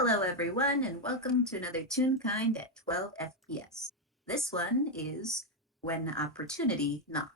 Hello, everyone, and welcome to another Toonkind at 12 FPS. This one is When Opportunity Knocks.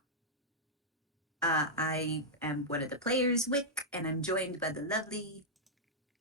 I am one of the players, Wick, and I'm joined by the lovely.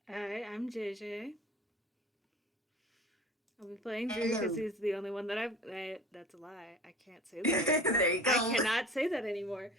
Hi, I'm JayJay. I'll be playing Drew because Hello. he's the only one that that's a lie. I can't say that anymore. There you I go. cannot say that anymore.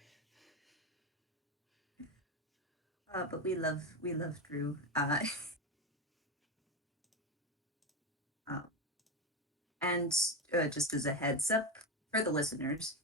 But we love Drew. Um, and just as a heads up for the listeners,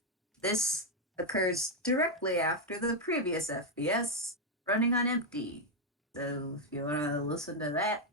this occurs directly after the previous FPS running on empty. So if you want to listen to that,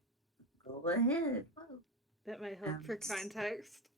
go ahead. Whoa. That might help Um, for context.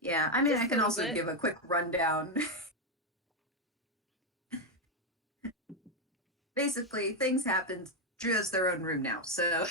yeah, I mean, I Just a can little also bit. give a quick rundown. Basically, things happened. Drew has their own room now, so.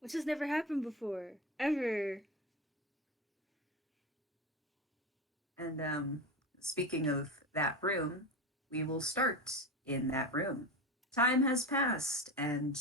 Which has never happened before. Ever. And speaking of that room, we will start in that room. Time has passed, and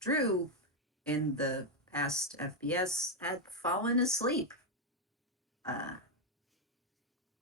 Drew, in the past FPS, had fallen asleep. Uh,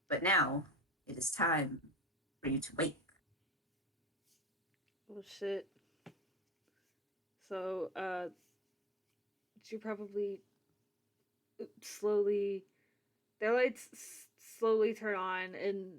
but now it is time for you to wake. Oh shit. So, she probably slowly. Their lights slowly turn on and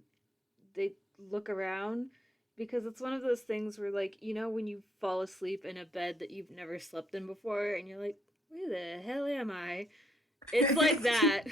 they look around because it's one of those things where, like, when you fall asleep in a bed that you've never slept in before and you're like, where the hell am I? It's like that.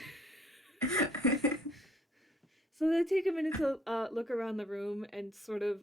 So they take a minute to look around the room and sort of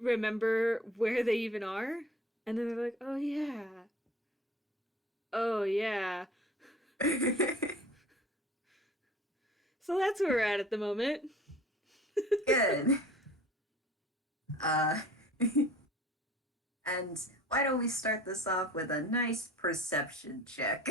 remember where they even are. And then they're like, oh yeah. Oh yeah. So that's where we're at the moment. Good. Uh, and why don't we start this off with a nice perception check?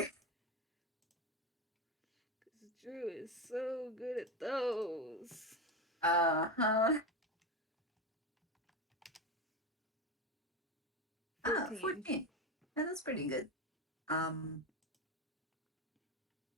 Because Drew is so good at those. Uh-huh. 14. 14. Yeah, that's pretty good. Um,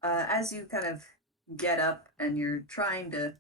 as you kind of get up and you're trying to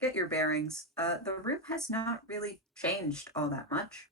get your bearings, the room has not really changed all that much,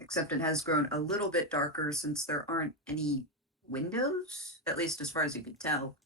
except it has grown a little bit darker since there aren't any windows, at least as far as you could tell.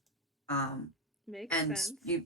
Um, Makes and sense. you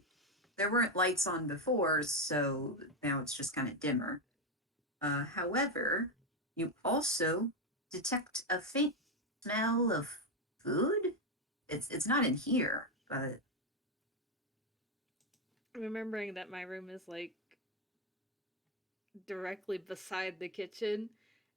there weren't lights on before, so now it's just kind of dimmer. However, you also detect a faint smell of food. It's not in here, but Remembering that my room is like directly beside the kitchen,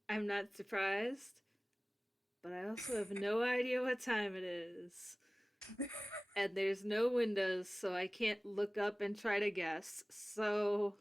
I'm not surprised, but I also have no idea what time it is. And there's no windows, so I can't look up and try to guess. So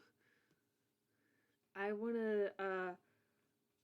I want to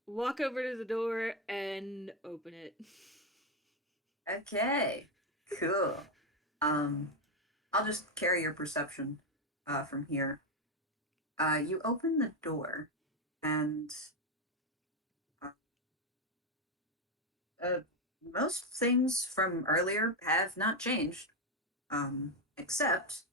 walk over to the door and open it. okay, cool. Um, I'll just carry your perception from here. You open the door, and uh, uh, most things from earlier have not changed, except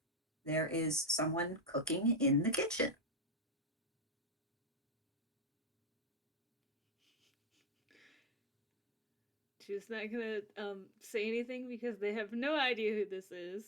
there is someone cooking in the kitchen. She's not gonna say anything because they have no idea who this is.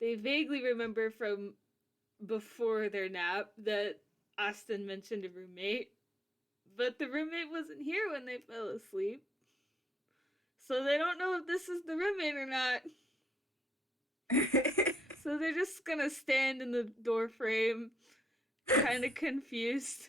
They vaguely remember from before their nap that Austin mentioned a roommate, but the roommate wasn't here when they fell asleep. So they don't know if this is the roommate or not. So they're just gonna stand in the door frame, kind of confused.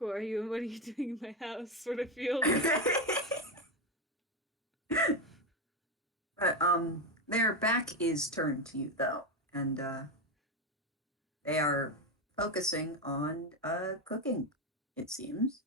Who are you and what are you doing in my house? Sort of feel. But their back is turned to you though, and they are focusing on cooking. It seems.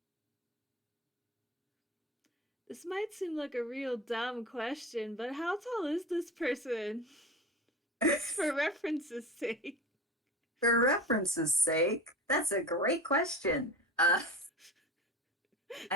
This might seem like a real dumb question, but how tall is this person? Just for reference's sake. For reference's sake, that's a great question. I'd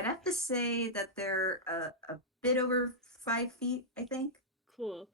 have to say that they're a bit over 5 feet, I think. Cool.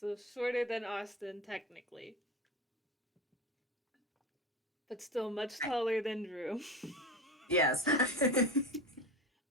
So shorter than Austin, technically, but still much taller than Drew Yes.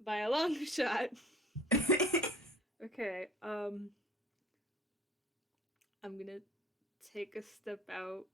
by a long shot. Okay, I'm gonna take a step out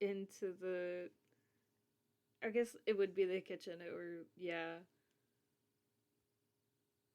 into the. I guess it would be the kitchen, or yeah.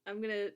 I'm gonna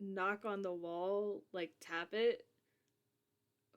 knock on the wall, like tap it.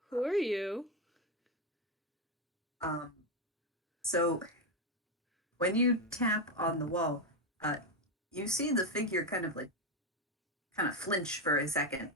Who are you? um, so when you tap on the wall, uh, you see the figure kind of flinch for a second,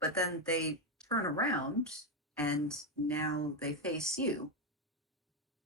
but then they turn around and now they face you.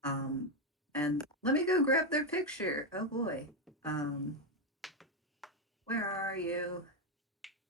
Um, and let me go grab their picture. Oh boy. Um, where are you?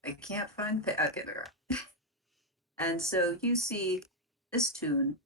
I can't find. Okay, there. And so you see this Toon,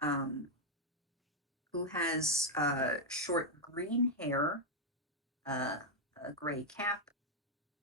um, who has short green hair, uh, a gray cap,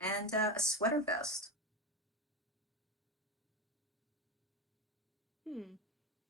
and a sweater vest. Hmm.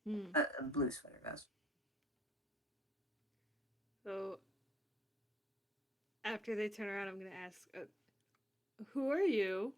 Hmm. A blue sweater vest. So after they turn around, I'm gonna ask, "Who are you?"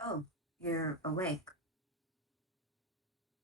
Oh, you're awake.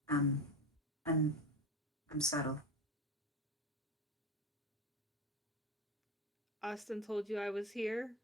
Um, I'm I'm Suttel. Austin told you I was here.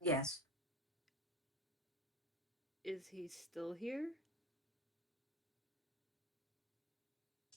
Yes, Is he still here?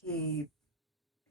he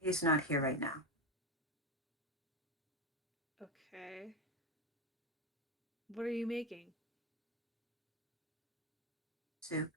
he's not here right now. Okay. What are you making? Soup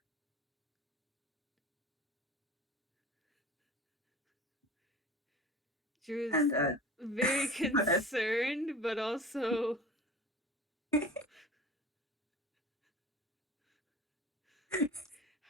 Drew's and very concerned, but also,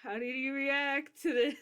how did you react to this?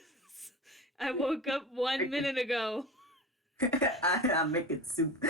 I woke up 1 minute ago. I'm making soup.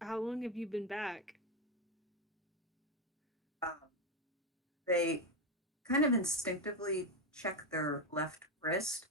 How long have you been back? um, they kind of instinctively check their left wrist,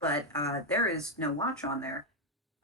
but there is no watch on there.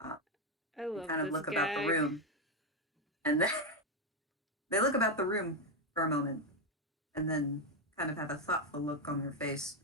Uh, I they love kind of this look about the gag. room, and then they look about the room for a moment, and then kind of have a thoughtful look on their face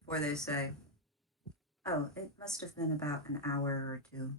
before they say, "Oh, it must have been about an hour or two."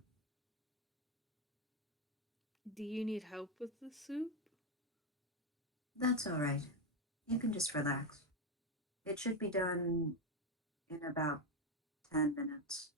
Do you need help with the soup? That's all right. You can just relax. It should be done in about 10 minutes.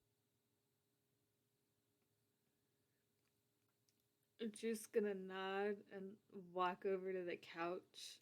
I'm just gonna nod and walk over to the couch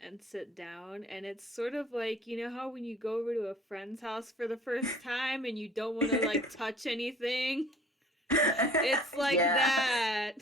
and sit down. And it's sort of like, you know how when you go over to a friend's house for the first time and you don't want to like touch anything? It's like Yeah. that.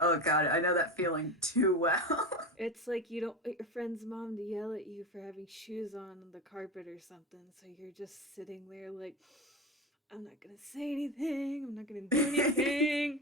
Oh god, I know that feeling too well. It's like you don't want your friend's mom to yell at you for having shoes on the carpet or something. So you're just sitting there like, I'm not gonna say anything. I'm not gonna do anything.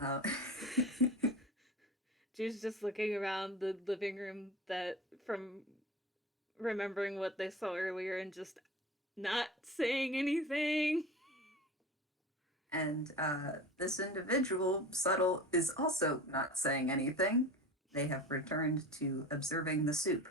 Oh. She's just looking around the living room that from remembering what they saw earlier and just not saying anything. And this individual, Subtle, is also not saying anything. They have returned to observing the soup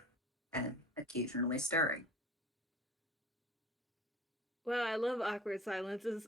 and occasionally stirring. Well, I love awkward silences.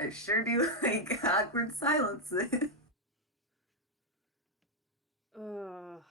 I sure do like awkward silences. Oh,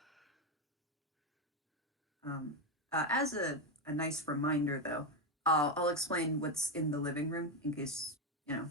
Um, as a nice reminder, though, I'll explain what's in the living room in case, you know,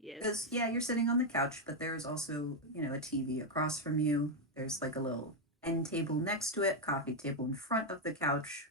yes. because, yeah, you're sitting on the couch, but there's also, a TV across from you. There's like a little end table next to it, coffee table in front of the couch.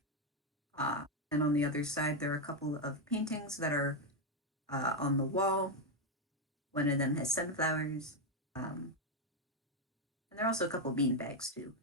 And on the other side, there are a couple of paintings that are on the wall. One of them has sunflowers. And there are also a couple bean bags, too.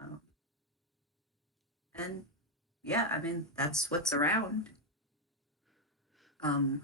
Um, and yeah, I mean, that's what's around. Um,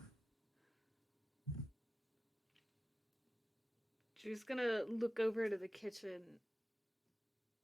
She's gonna look over to the kitchen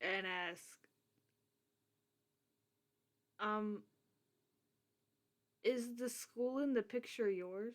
and ask, um, is the school in the picture yours?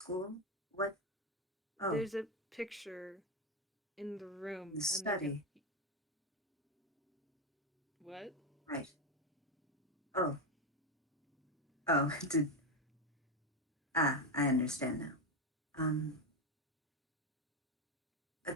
School? What? Oh, There's a picture in the room, the and they're gonna. study. What? Right. Oh, oh, did I understand now. Um,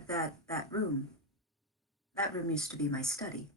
that room. That room used to be my study.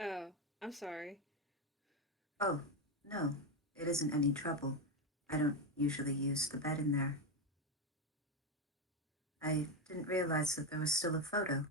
Oh, I'm sorry. Oh, no, it isn't any trouble. I don't usually use the bed in there. I didn't realize that there was still a photo.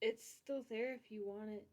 It's still there if you want it.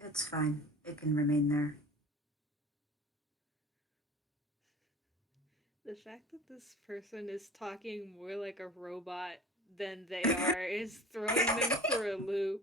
It's fine. It can remain there. The fact that this person is talking more like a robot than they are is throwing them for a loop.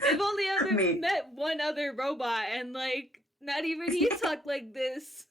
They've only ever Me. met one other robot, and like, not even he talked like this.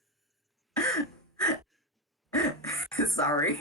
Sorry.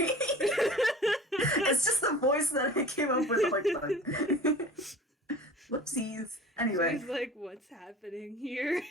It's just the voice that I came up with. Like, whoopsies. Anyway. She's like, what's happening here?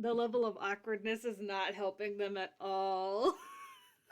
The level of awkwardness is not helping them at all.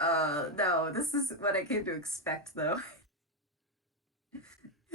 No, this is what I came to expect, though.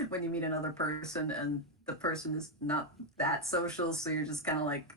When you meet another person and the person is not that social, so you're just kind of like,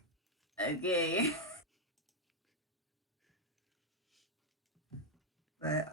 okay. But,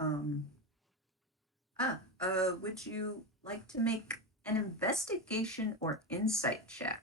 would you like to make an investigation or insight check?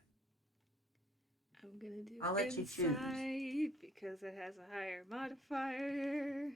I'm gonna do I'll let you choose. insight because it has a higher modifier.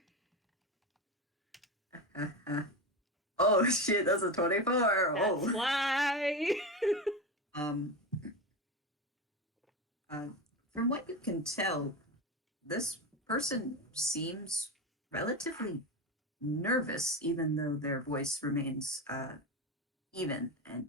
Oh shit, that's a 24. That's Oh. why. Um, uh, from what you can tell, this person seems relatively nervous, even though their voice remains even and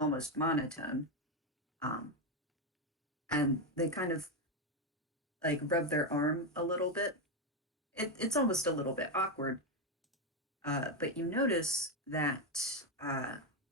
almost monotone. Um, and they kind of like rub their arm a little bit. It's almost a little bit awkward. But you notice that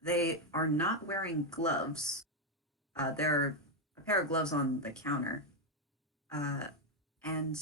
they are not wearing gloves. There are a pair of gloves on the counter. Uh, and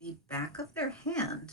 the back of their hand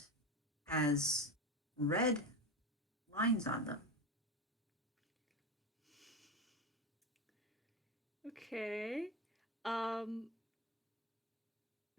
has red lines on them. Okay. Um,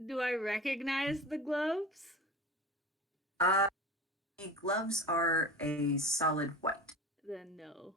do I recognize the gloves? Uh, the gloves are a solid white. Then no.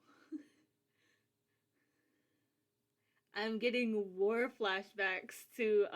I'm getting war flashbacks to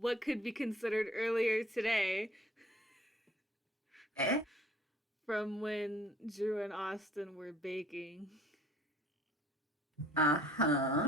what could be considered earlier today Eh? from when Drew and Austin were baking. Uh-huh.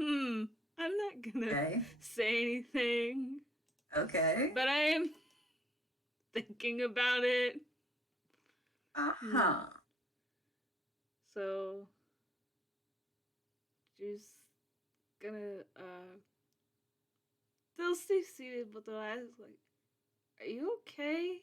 I'm not gonna Okay. say anything, Okay. but I am thinking about it. Uh-huh. So, just gonna they'll stay seated, but they'll ask like, "Are you okay?"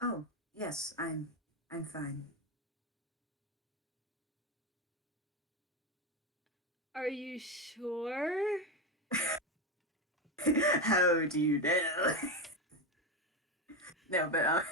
Oh, yes, I'm fine. Are you sure? How do you know? No, but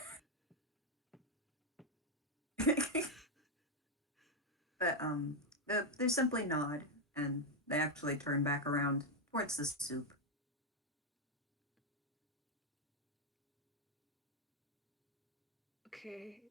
but they simply nod and they actually turn back around towards the soup. Okay.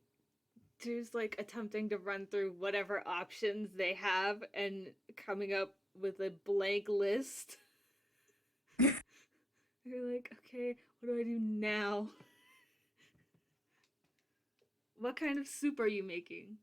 Drew's like attempting to run through whatever options they have and coming up with a blank list. You're like, okay, what do I do now? What kind of soup are you making?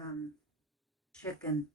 Um, chicken,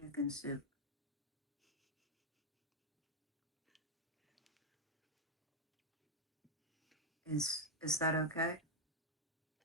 chicken soup. Is that okay?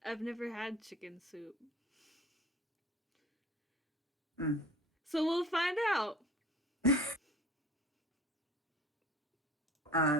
I've never had chicken soup. Hmm. So we'll find out.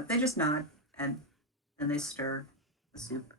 They just nod and they stir the soup.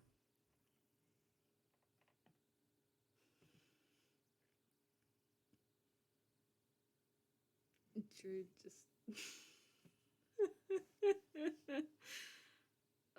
Drew just.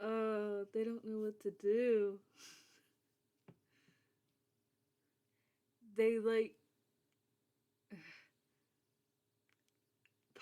Oh, they don't know what to do. They like.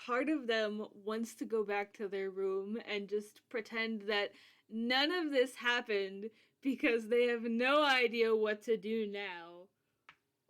Part of them wants to go back to their room and just pretend that none of this happened because they have no idea what to do now.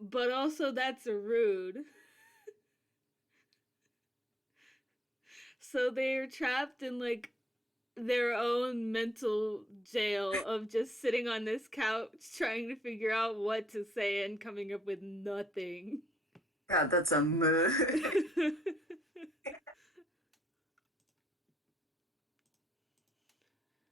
But also, that's rude. So they're trapped in like their own mental jail of just sitting on this couch trying to figure out what to say and coming up with nothing. God, that's a mood.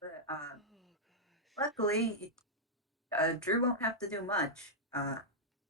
But luckily, Drew won't have to do much.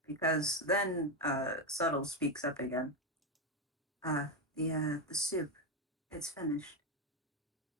Because then Suttel speaks up again. Uh, the soup, it's finished.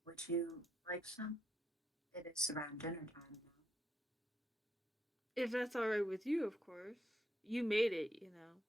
Would you like some? It is around dinner time now. If that's alright with you, of course. You made it, you know.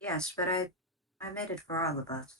Yes, but I made it for all of us.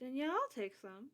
Then yeah, I'll take some.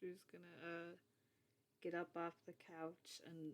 Drew's gonna get up off the couch and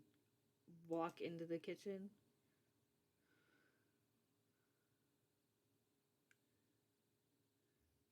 walk into the kitchen.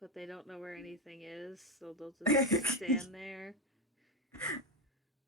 But they don't know where anything is, so they'll just stand there.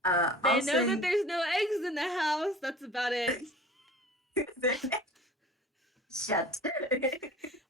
They I'll know that say. there's no eggs in the house. That's about it. Shut.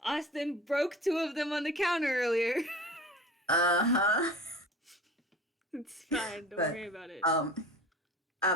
Austin broke two of them on the counter earlier. Uh-huh. It's fine. Don't But worry about it.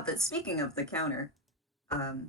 but speaking of the counter, um,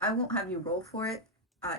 I won't have you roll for it.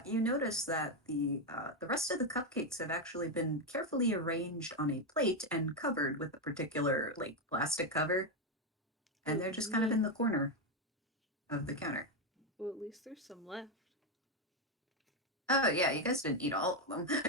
You notice that the rest of the cupcakes have actually been carefully arranged on a plate and covered with a particular like plastic cover, and Oh, they're just kind of neat. in the corner of the counter. Well, at least there's some left. Oh yeah, you guys didn't eat all of them.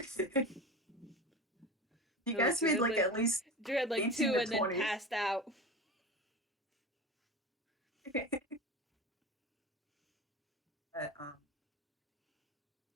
You No, guys made like at least Drew had like 18 two to and then 20. passed out.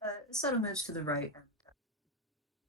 But Subtle moves to the right and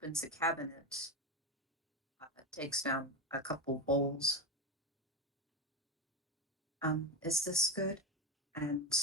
opens a cabinet. Takes down a couple bowls. Is this good? And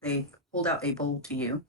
they hold out a bowl to you.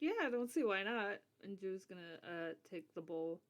Yeah, I don't see why not. And Drew's gonna take the bowl.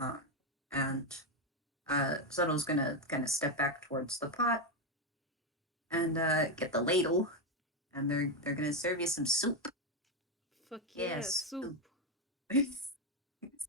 Uh, and Subtle's gonna kind of step back towards the pot and get the ladle, and they're gonna serve you some soup. Fuck yeah, Yes, soup. soup.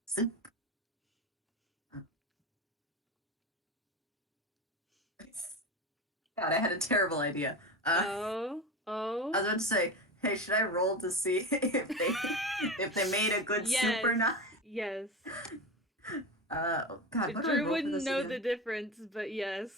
Soup. Uh, God, I had a terrible idea. Oh, I oh. was about to say, hey, should I roll to see if they made a good soup Yes, or not? yes. Oh God, what do I Drew roll for wouldn't this know the again? difference, but yes.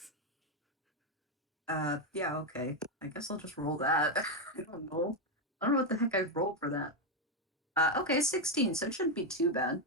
Yeah, okay. I guess I'll just roll that. I don't know. I don't know what the heck I rolled for that. Okay, 16, so it shouldn't be too bad.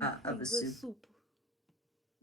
Some Of pretty a good soup. soup.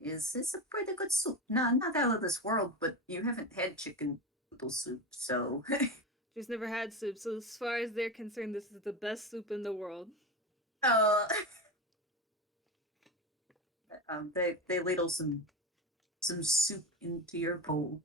It's a pretty good soup. Not out of this world, but you haven't had chicken noodle soup, so Drew's never had soup, so as far as they're concerned, this is the best soup in the world. uh, they ladle some soup into your bowl,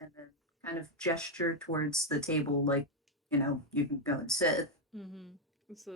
and then kind of gesture towards the table, like you can go and sit. Mm-hmm. So,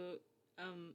um,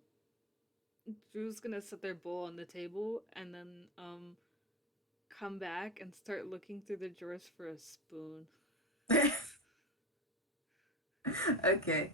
Drew's gonna set their bowl on the table and then come back and start looking through the drawers for a spoon. Okay.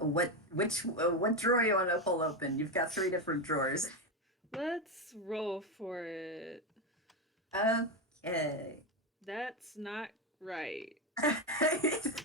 What drawer you want to pull open? You've got 3 different drawers. Let's roll for it. Okay. That's not right.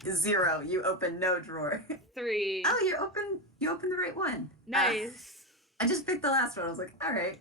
0. You open no drawer. 3. Oh, you open the right one. Nice. I just picked the last one. I was like, all right.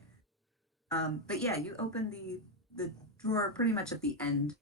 But yeah, you open the drawer pretty much at the end.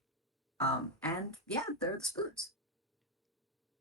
And yeah, there are the spoons.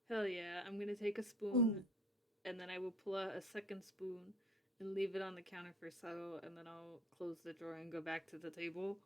Hell yeah. I'm gonna take a spoon Ooh. and then I will pull out a second spoon and leave it on the counter for Suttel, and then I'll close the drawer and go back to the table.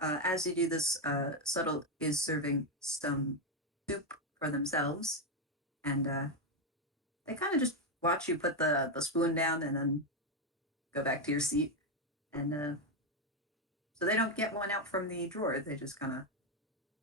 As you do this, Suttel is serving some soup for themselves, and they kind of just watch you put the spoon down and then go back to your seat, and so they don't get one out from the drawer. They just kind of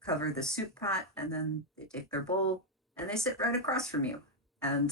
cover the soup pot, and then they take their bowl and they sit right across from you, and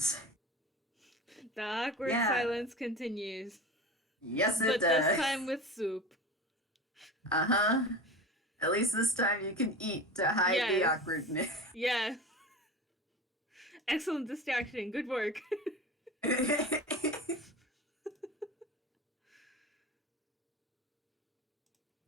The awkward yeah, silence continues, yes, it but does. this time with soup. Uh-huh. At least this time you can eat to hide the Yes. awkwardness. Yeah. Excellent distraction. Good work.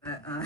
uh,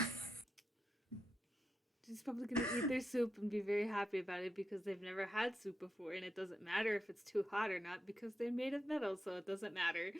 She's probably gonna eat their soup and be very happy about it because they've never had soup before, and it doesn't matter if it's too hot or not because they're made of metal, so it doesn't matter.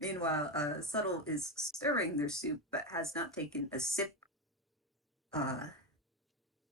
Meanwhile, Suttel is stirring their soup but has not taken a sip.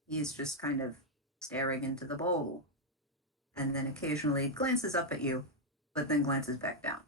He is just kind of staring into the bowl and then occasionally glances up at you, but then glances back down.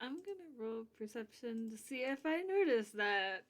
I'm gonna roll perception to see if I notice that.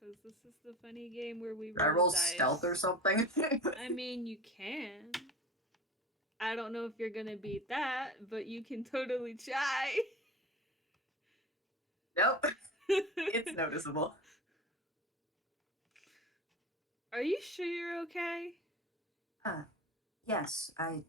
Because this is the funny game where we I roll dice. stealth or something. I mean, you can. I don't know if you're gonna beat that, but you can totally try. Nope. It's noticeable. Are you sure you're okay? Yes, I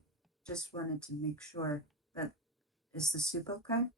just wanted to make sure that is the soup okay?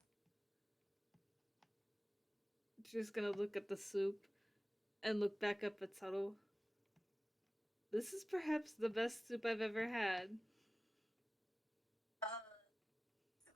Just gonna look at the soup and look back up at Suttel. This is perhaps the best soup I've ever had.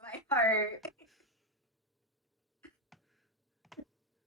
My heart.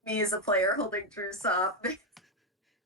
Me as a player holding Drew's up.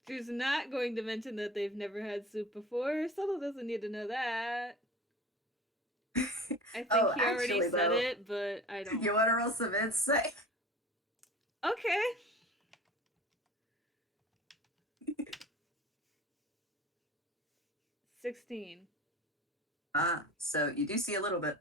Drew's not going to mention that they've never had soup before. Suttel doesn't need to know that. I think he already said it, but I don't. You want to roll some insight? Okay. $16. So you do see a little bit.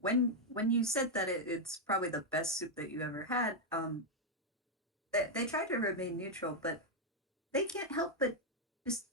When you said that it's probably the best soup that you ever had, they try to remain neutral, but they can't help but just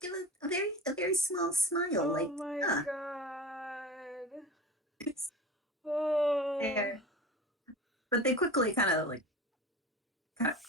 give a very small smile. Oh like, my huh. God. Oh. There. But they quickly kind of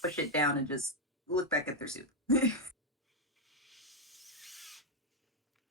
push it down and just look back at their soup.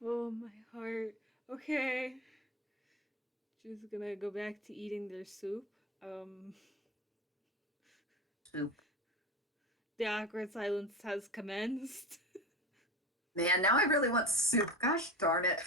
Oh my heart. Okay. She's gonna go back to eating their soup. Soup. The awkward silence has commenced. Man, now I really want soup. Gosh darn it.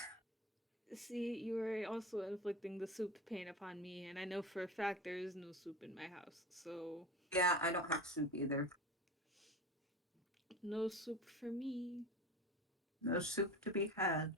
See, you are also inflicting the soup pain upon me, and I know for a fact there is no soup in my house, so... Yeah, I don't have soup either. No soup for me. No soup to be had.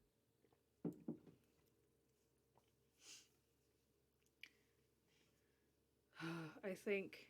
I think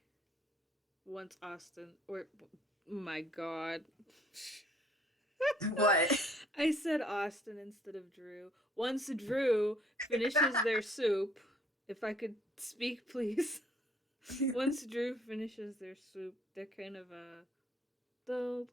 once Austin, or my God. What? I said Austin instead of Drew. Once Drew finishes their soup, if I could speak, please. Once Drew finishes their soup, they're kind of they'll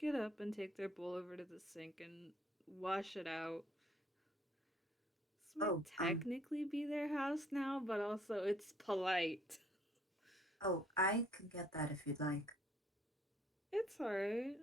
get up and take their bowl over to the sink and wash it out. might Oh, technically be their house now, but also it's polite. oh, I can get that if you'd like. It's alright.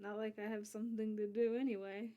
Not like I have something to do anyway.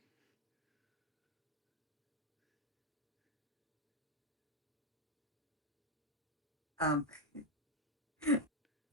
Um,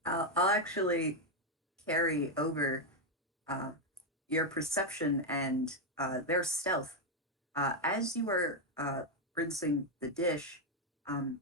I'll actually carry over uh, your perception and their stealth. As you are rinsing the dish, you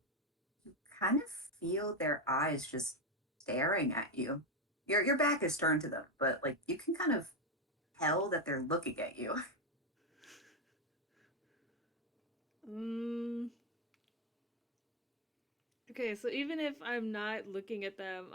kind of feel their eyes just staring at you. Your back is turned to them, but like you can kind of tell that they're looking at you. Um. Okay, so even if I'm not looking at them,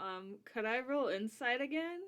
could I roll insight again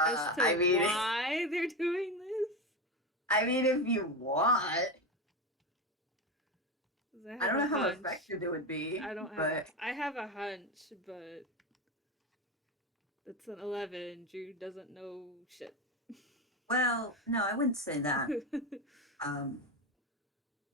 as I to mean, why they're doing this? I mean, if you want, 'Cause I I have don't a know how hunch. effective it would be, I don't have a. but I have a hunch, but it's an 11. Drew doesn't know shit. well, no, I wouldn't say that. Um,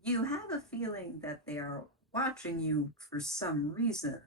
you have a feeling that they are watching you for some reason.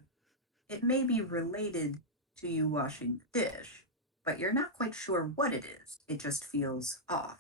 It may be related to you washing the dish, but you're not quite sure what it is. It just feels off.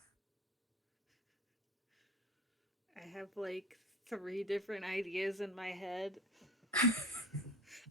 I have like three different ideas in my head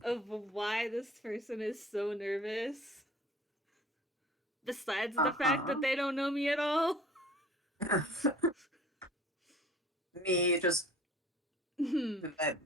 of why this person is so nervous. Besides the fact that Uh they don't know me at all. huh. Me just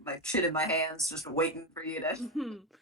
my chin in my hands, just waiting for you to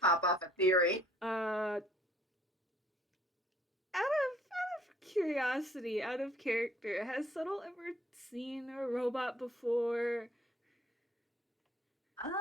pop off a theory. Out of curiosity, out of character, has Suttel ever seen a robot before? Um,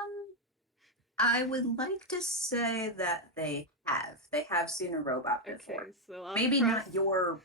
I would like to say that they have. They have seen a robot Okay, before. so I'll Maybe cross. not your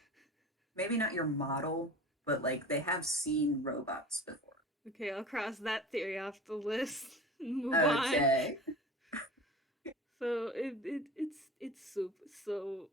maybe not your model, but like they have seen robots before. Okay, I'll cross that theory off the list and move on. Okay. So it's soup. So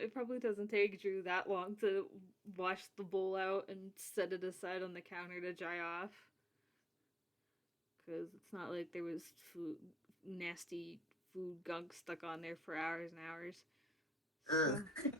it probably doesn't take Drew that long to wash the bowl out and set it aside on the counter to dry off. Because it's not like there was nasty food gunk stuck on there for hours and hours. Ugh. So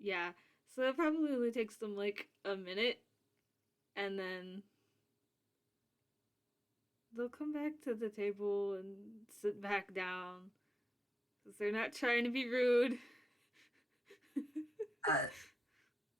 yeah, so it probably only takes them like a minute, and then they'll come back to the table and sit back down because they're not trying to be rude. uh,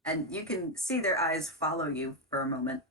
and you can see their eyes follow you for a moment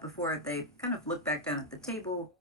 before they kind of look back down at the table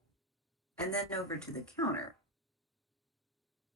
and then over to the counter.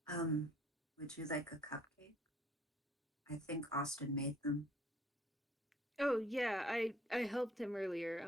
Um, would you like a cupcake? I think Austin made them. Oh yeah, I helped him earlier.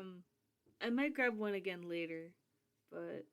I might grab one again later, but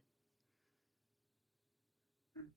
Mm.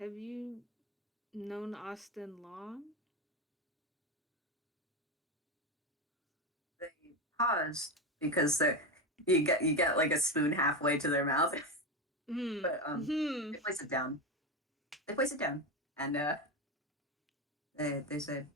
have you known Austin long? They pause because you get like a spoon halfway to their mouth, Hmm. but Hmm. they place it down. They place it down, and they say,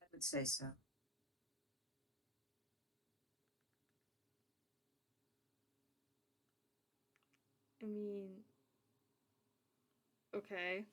"I would say so." I mean, okay.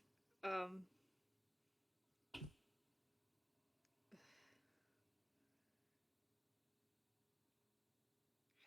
Um.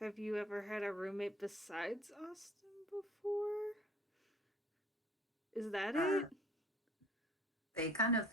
Have you ever had a roommate besides Austin before? Is that Uh, it? they kind of.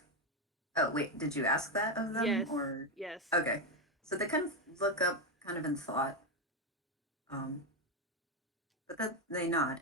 Oh wait, did you ask that of them Yes. or? Yes. Okay, so they kind of look up, kind of in thought, um, but then they nod.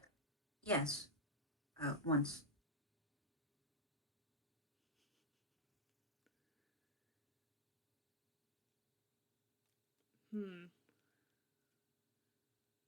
Yes, once. Hmm.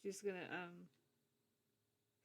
Just gonna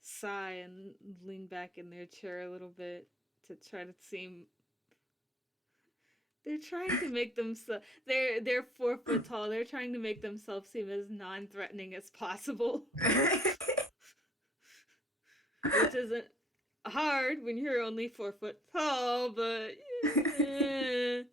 sigh and lean back in their chair a little bit to try to seem. They're trying to make themselves. They're 4 foot tall. They're trying to make themselves seem as non-threatening as possible, which isn't hard when you're only 4 foot tall, but eh.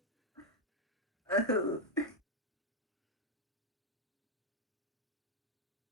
Oh,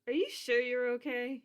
Are you sure you're okay?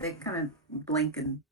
they kind of blink and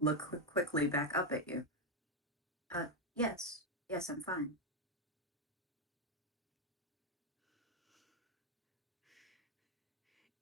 look quickly back up at you. Uh, yes, yes, I'm fine.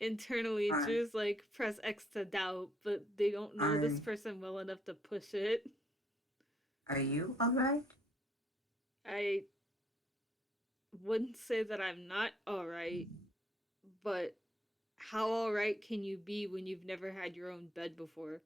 Internally, Are Drew's like, press X to doubt, but they don't know are this person well enough to push it. are you all right? I wouldn't say that I'm not alright, but how alright can you be when you've never had your own bed before?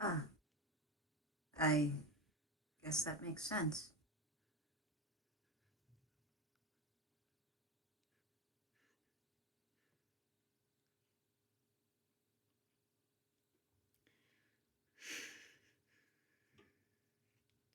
Ah, I guess that makes sense.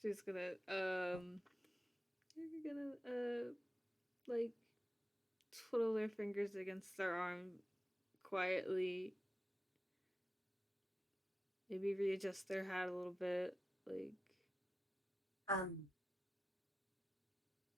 She's gonna, you're gonna, like, twiddle their fingers against their arm quietly, maybe readjust their hat a little bit, like, Um,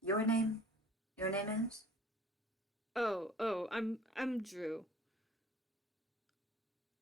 your name? Your name is? I'm Drew.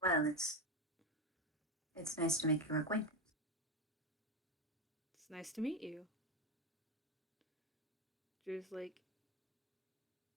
Well, it's nice to make your acquaintance. It's nice to meet you. Drew's like,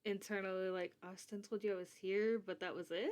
internally, like, Austin told you I was here, but that was it?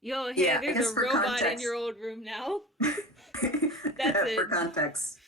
Yo, hey, Yeah, I there's a guess for robot in context. your old room now. That's For it. context.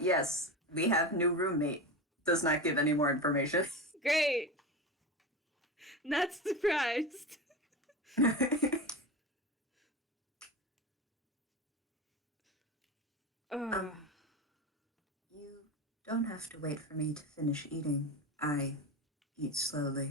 Yes, we have new roommate. Does not give any more information. Great. Not surprised. um, Uh, you don't have to wait for me to finish eating. I eat slowly.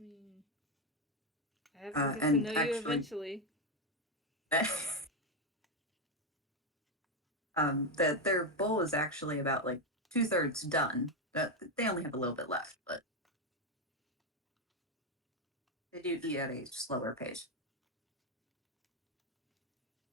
mm, I have to get to And know you actually, eventually. that their bowl is actually about like 2/3 done. They only have a little bit left, but they do eat at a slower pace.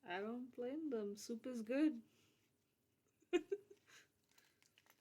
I don't blame them. Soup is good.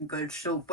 Good soup.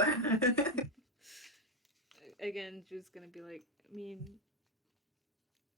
Again, Drew's gonna be like, I mean,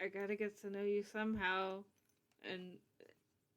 I gotta get to know you somehow. And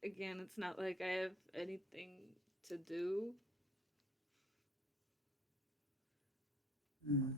again, it's not like I have anything to do. Hmm.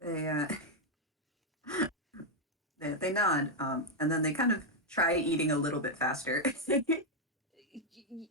They they nod, and then they kind of try eating a little bit faster.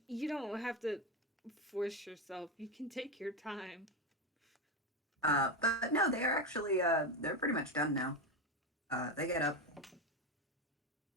You don't have to force yourself. You can take your time. But no, they are actually they're pretty much done now. They get up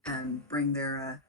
and bring their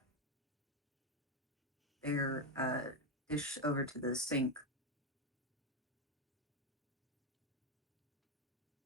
dish over to the sink,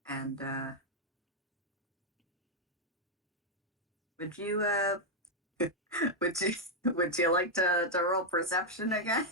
and would you would you would you like to roll perception again?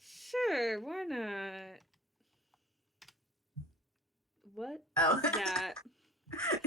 Sure, why not? What Oh. is that?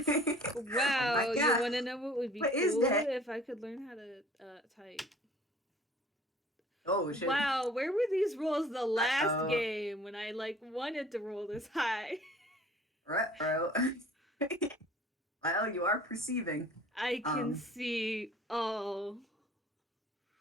Oh my Wow, you god. want to know what would be What is cool that? if I could learn how to type? Oh shit. Wow, where were these rolls the last Uh-oh. game when I like wanted to roll this high? Bro. Well, you are perceiving. I can Um see all.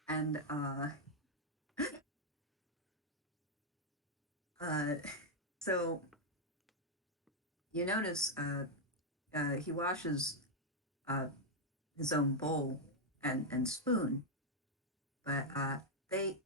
and uh so you notice he washes uh his own bowl and spoon, but they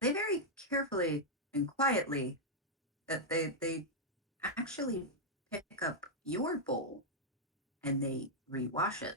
they very carefully and quietly that they actually pick up your bowl and they rewash it.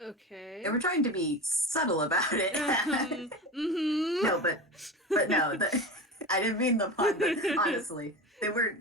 They Okay. were trying to be subtle about it. Mm-hmm. No, but no, I didn't mean the pun. But honestly, they were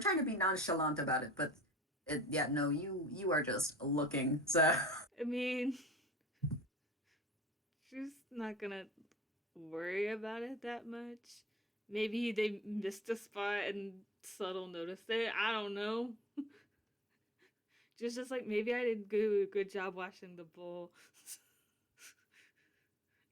trying to be nonchalant about it. But yeah, no, you are just looking. So I mean, she's not gonna. worry about it that much. Maybe they missed a spot and Suttel noticed it. I don't know. Just like maybe I didn't do a good job washing the bowl.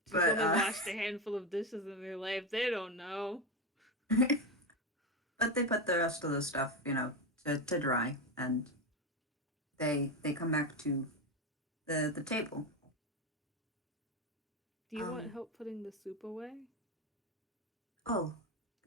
She's But only washed a handful of dishes in their life. They don't know. but they put the rest of the stuff, to dry, and they come back to the table. Do you want Um, help putting the soup away? oh,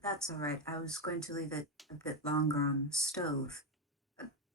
that's all right. I was going to leave it a bit longer on the stove.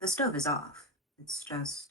The stove is off. It's just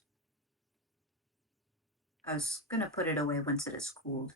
I was gonna put it away once it is cooled.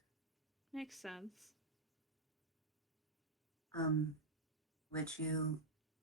Makes sense. Um, would you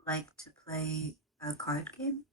like to play a card game?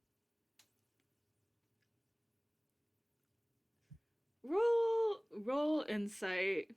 Roll insight.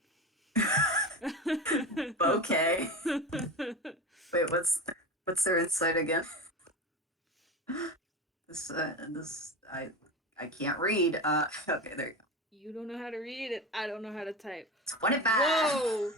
Okay. Wait, what's their insight again? This I can't read. Okay, there you go. You don't know how to read it. I don't know how to type. 25. Whoa.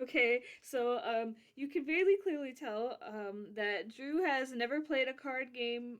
Okay, so you can very clearly tell that Drew has never played a card game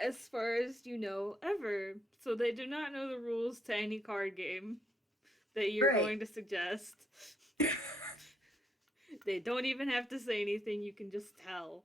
as far as you know ever. So they do not know the rules to any card game that you're Great. going to suggest. They don't even have to say anything, you can just tell.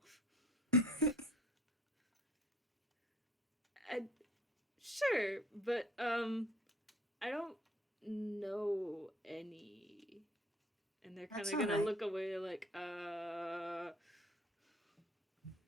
I, sure, but I don't know any. And they're kind That's of all gonna right. look away like,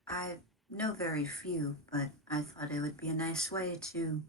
I know very few, but I thought it would be a nice way to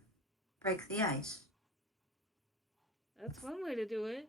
break the ice. that's one way to do it.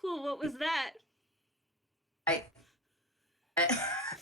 Cool, what was that? I,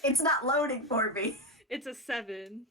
it's not loading for me. It's a 7.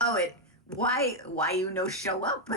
Oh, why you no show up?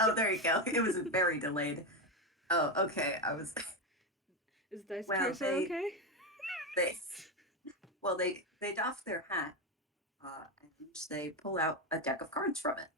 Oh, there you go. It was very delayed. Oh, okay. I was Is Dice well, Cursor okay? they well they doff their hat, and they pull out a deck of cards from it,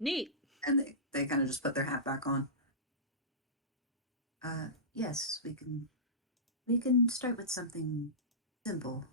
Neat. and they kind of just put their hat back on. Yes, we can start with something simple,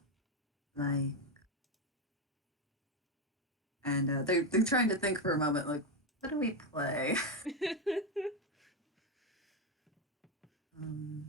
like, and they're trying to think for a moment, like, what do we play? um,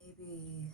maybe.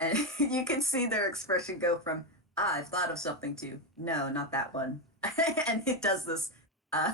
And you can see their expression go from, I've thought of something, to, no, not that one. And it does this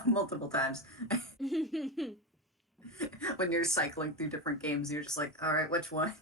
multiple times. When you're cycling through different games, you're just like, all right, which one?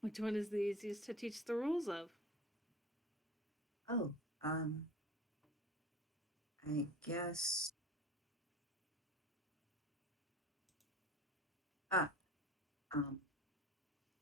Which one is the easiest to teach the rules of? Oh, um, I guess. Ah, um,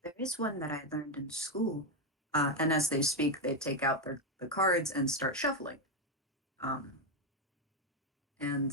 there is one that I learned in school. And as they speak, they take out the cards and start shuffling. Um, and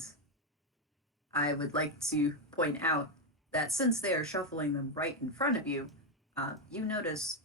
I would like to point out that since they are shuffling them right in front of you, you notice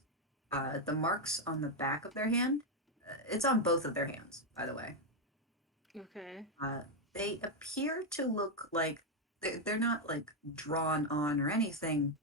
the marks on the back of their hand. It's on both of their hands, by the way. Okay. Uh, they appear to look like they're not like drawn on or anything.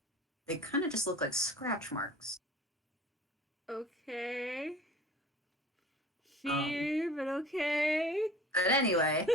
They kind of just look like scratch marks. Okay. Um, Fear, but okay. but anyway,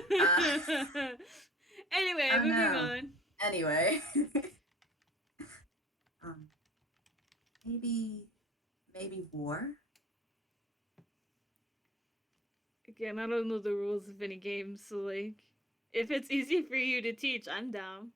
Anyway, oh moving no. on. Anyway, um, maybe war. Again, I don't know the rules of any game, so like, if it's easy for you to teach, I'm down.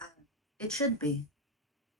Uh, it should be.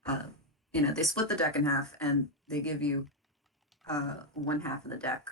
Uh, they split the deck in half and they give you one half of the deck.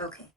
Okay,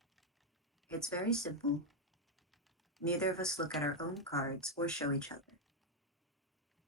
it's very simple. Neither of us look at our own cards or show each other.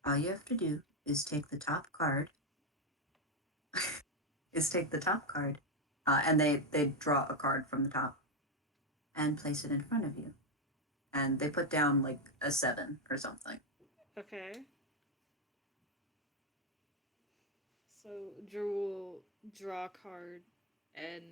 All you have to do is take the top card, and they draw a card from the top and place it in front of you. And they put down like a 7 or something. Okay. So Drew will draw a card and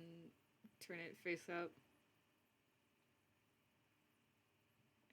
turn it face up.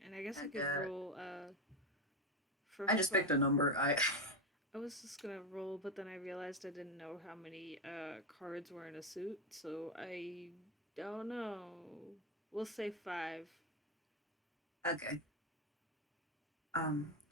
And I guess I And could roll for I just fun. picked a number. I was just gonna roll, but then I realized I didn't know how many cards were in a suit, so I don't know. We'll say 5. Okay.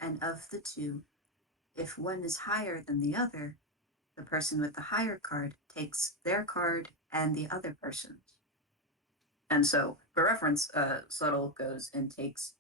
And of the two, if one is higher than the other, the person with the higher card takes their card and the other person's. And so, for reference, Suttel goes and takes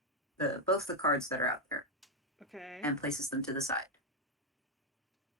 both the cards that are out there Okay. and places them to the side.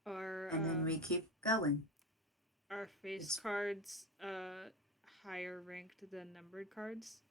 Are And then we keep going. our face It's cards higher ranked than numbered cards?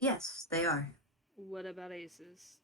yes, they are. What about aces?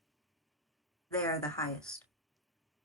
They are the highest.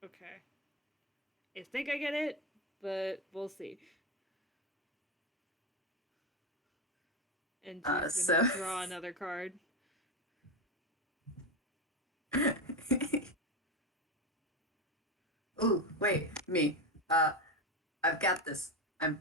Okay. I think I get it, but we'll see. And Drew's gonna So draw another card. Ooh, wait, me. I've got this. I'm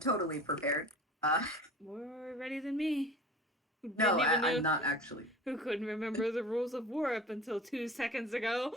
totally prepared. Uh, More ready than me. Who no, didn't even know I'm not actually. who couldn't remember the rules of war up until 2 seconds ago.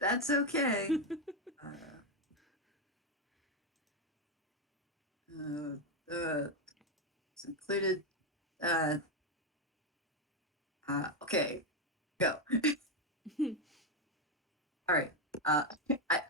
That's okay. Uh, it's included. Uh, okay, go. All right.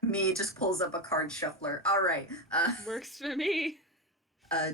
Me just pulls up a card shuffler. All right. Works for me.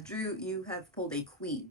Drew, you have pulled a queen.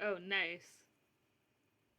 Oh, nice.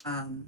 Um,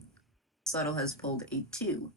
Suttle has pulled a 2.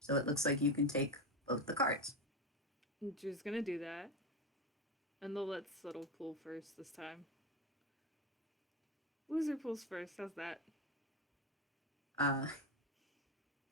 So it looks like you can take both the cards. Drew's gonna do that. And they'll let Suttle pull first this time. Loser pulls first, how's that? Uh,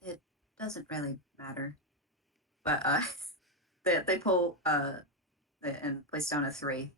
it doesn't really matter. But they pull and place down a 3.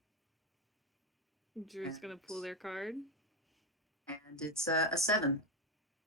Drew's And, gonna pull their card. and it's a 7.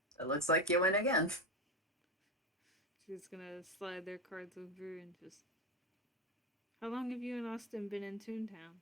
So it looks like you win again. Drew's gonna slide their cards over and just. How long have you and Austin been in Toontown?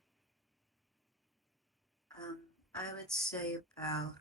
I would say about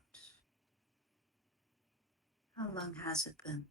how long has it been?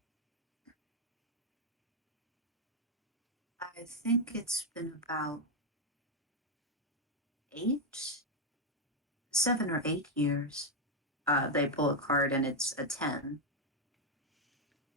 I think it's been about 8, 7 or 8 years. They pull a card and it's a 10.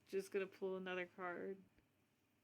Just gonna pull another card.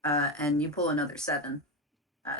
And you pull another 7.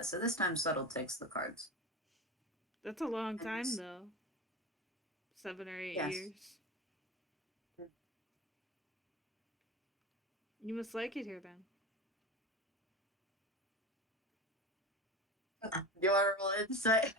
So this time Subtle takes the cards. That's a long And time though. 7 or 8 yes. years. You must like it here then. Do you want to roll insight?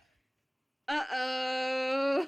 Uh-oh.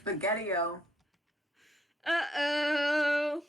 Spaghetti-o. Uh-oh.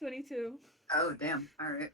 22. Oh, damn. All right.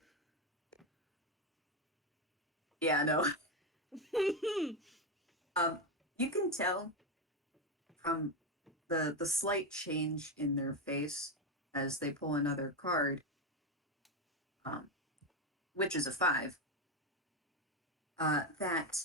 Yeah, no. You can tell from the slight change in their face as they pull another card, um, which is a 5, that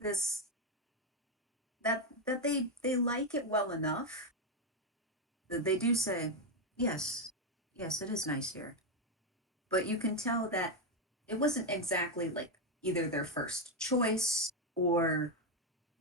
this that they like it well enough that they do say, yes, yes, it is nice here. But you can tell that it wasn't exactly like either their first choice or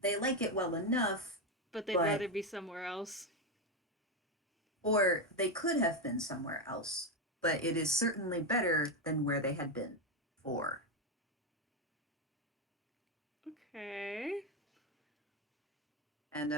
they like it well enough, But they'd but rather be somewhere else. or they could have been somewhere else, but it is certainly better than where they had been before. Okay. And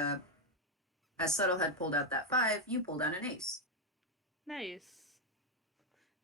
as Subtle had pulled out that 5, you pulled out an ace. Nice.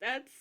That's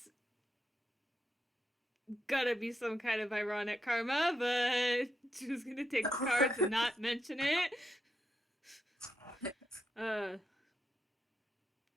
gotta be some kind of ironic karma, but she was gonna take the cards and not mention it.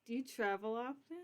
Do you travel often?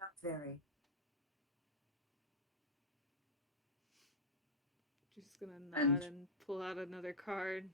Not very. She's gonna nod And and pull out another card.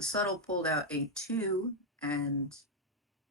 Subtle pulled out a 2, and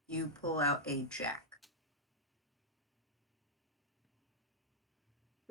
you pull out a jack.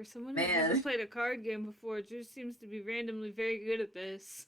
For someone who's never Man. played a card game before, Drew seems to be randomly very good at this.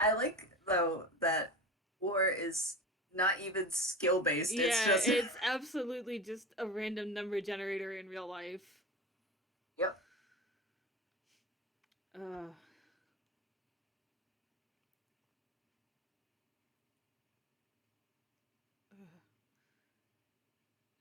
I like though that war is not even skill based. It's Yeah, just it's absolutely just a random number generator in real life. yep. Uh, uh,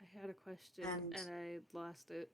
I had a question And and I lost it.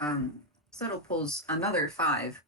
oh, Suttle pulls another 5,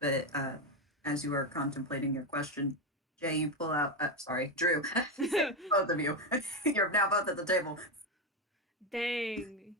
but as you are contemplating your question, Jay, you pull out. Sorry, Drew. Both of you. You're now both at the table. Dang,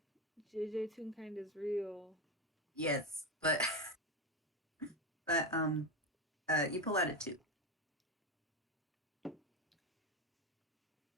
JayJay Toonkind is real. Yes, but but you pull out a 2.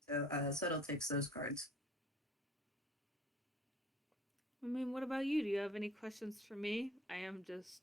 So Suttle takes those cards. I mean, what about you? Do you have any questions for me? I am just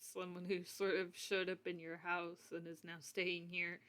someone who sort of showed up in your house and is now staying here.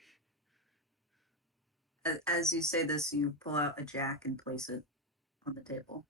As you say this, you pull out a jack and place it on the table.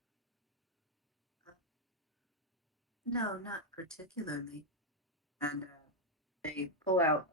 No, not particularly. And they pull out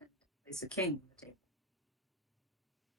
and place a king on the table.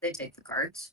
They take the cards.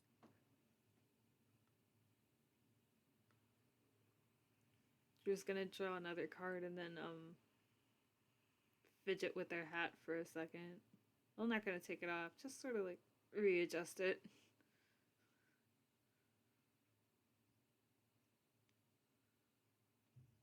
Drew's gonna draw another card and then fidget with their hat for a second. Well, not gonna take it off, just sort of like readjust it.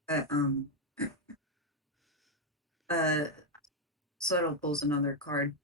Uh, um, uh, Subtle pulls another card,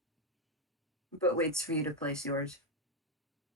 but waits for you to place yours.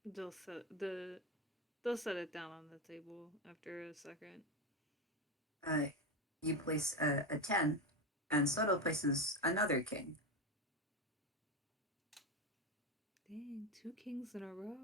They'll set it down on the table after a second. Uh, you place a 10, and Subtle places another king. Dang, 2 kings in a row.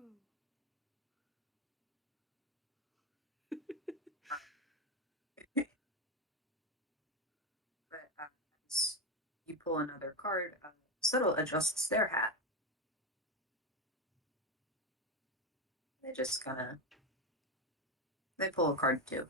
But as you pull another card, Subtle adjusts their hat. They just kind of they pull a card too.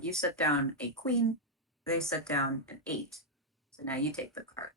You set down a queen. They set down an 8. So now you take the cards.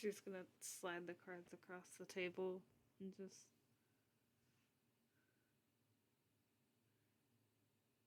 Drew's gonna slide the cards across the table and just.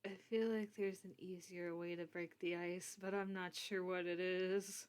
I feel like there's an easier way to break the ice, but I'm not sure what it is.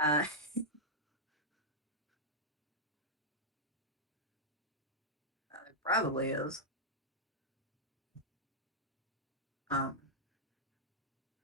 Uh, it probably is. Um,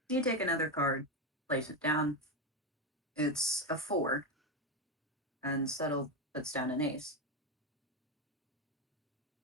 you take another card, place it down. It's a 4, and Subtle puts down an ace.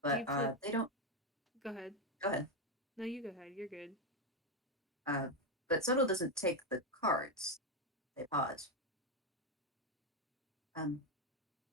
Do you But put? they don't. Go ahead. Go ahead. No, you go ahead. You're good. Uh, but Subtle doesn't take the cards. They pause. Um,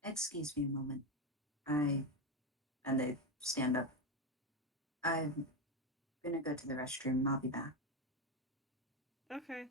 excuse me a moment. And they stand up. I'm gonna go to the restroom. I'll be back. Okay.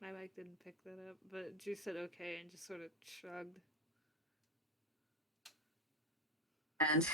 My mic didn't pick that up, but Drew said okay and just sort of shrugged. And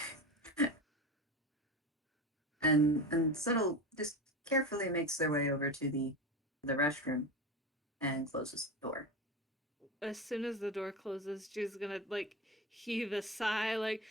and Subtle just carefully makes their way over to the restroom and closes the door. As soon as the door closes, Drew's gonna like heave a sigh, like.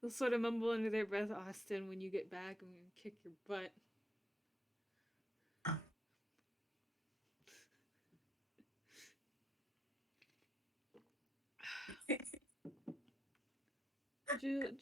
They'll sort of mumble under their breath, Austin, when you get back, I'm gonna kick your butt.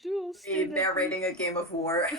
Jewel, Me stand up. narrating a game of war.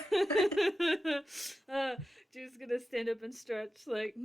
Jewel's gonna stand up and stretch, like,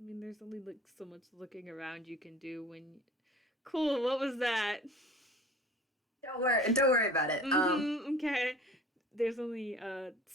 I mean, there's only like so much looking around you can do when. Cool. What was that? Don't worry about it. Okay. There's only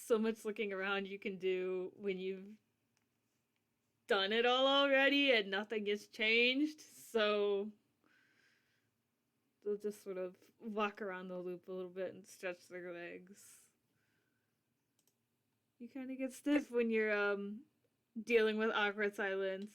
so much looking around you can do when you've done it all already and nothing has changed. So they'll just sort of walk around the loop a little bit and stretch their legs. You kind of get stiff when you're dealing with awkward silence.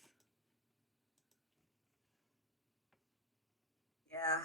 Yeah,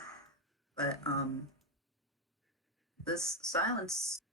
but this silence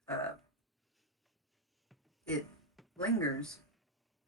it lingers,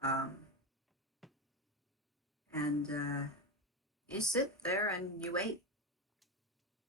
um, and you sit there and you wait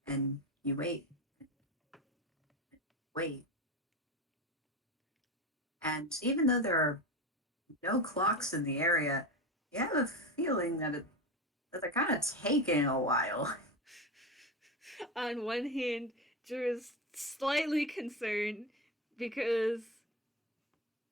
and you wait, wait, and even though there are no clocks in the area, you have a feeling that they're kind of taking a while. On one hand, Drew is slightly concerned because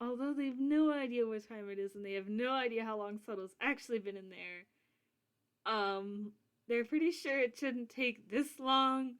although they have no idea what time it is and they have no idea how long Subtle's actually been in there, they're pretty sure it shouldn't take this long,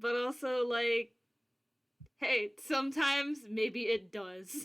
but also like, hey, sometimes maybe it does.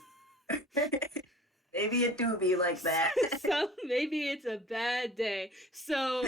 Maybe it do be like that. So maybe it's a bad day. So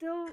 they'll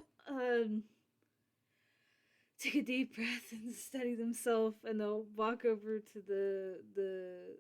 take a deep breath and steady themselves, and they'll walk over to the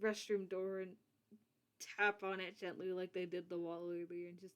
restroom door and tap on it gently like they did the wall earlier and just,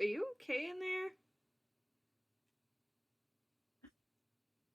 are you okay in there?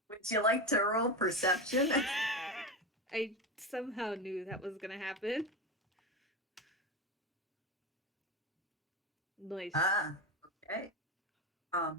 Would you like to roll perception? I somehow knew that was gonna happen. Nice. Okay. Um,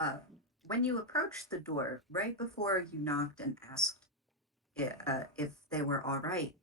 uh, when you approached the door, right before you knocked and asked if they were all right,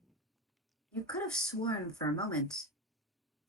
you could have sworn for a moment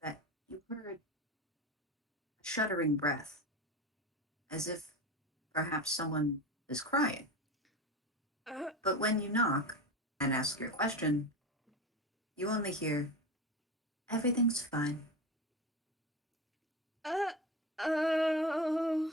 that you heard a shuddering breath, as if perhaps someone is crying. Uh, But when you knock and ask your question, you only hear, everything's fine. oh.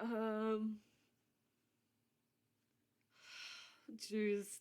Um, Drew's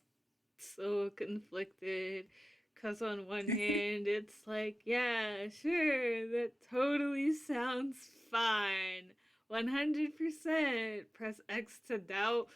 so conflicted. Because on one hand, it's like, yeah, sure, that totally sounds fine. 100% press X to doubt.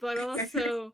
But also,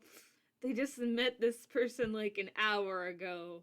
they just met this person like an hour ago.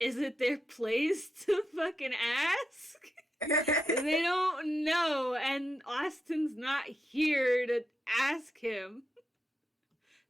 Is it their place to fucking ask? They don't know, and Austin's not here to ask him.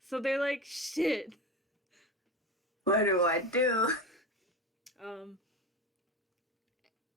So they're like, shit. What do I do? Um,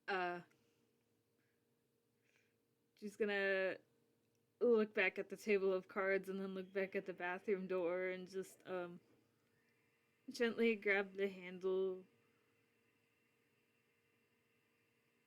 uh, she's gonna look back at the table of cards and then look back at the bathroom door and just, gently grab the handle.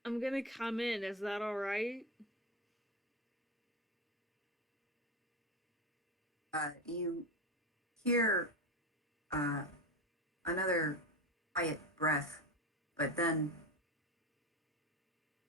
I'm gonna come in, is that alright? You hear another quiet breath, but then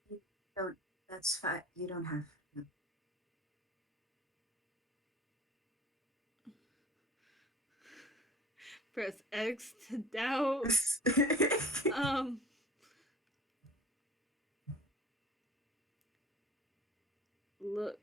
you don't. That's fine. You don't have to. Press X to doubt. Um, look,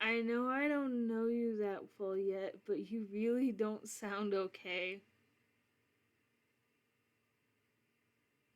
I know I don't know you that well yet, but you really don't sound okay.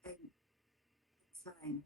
It's fine.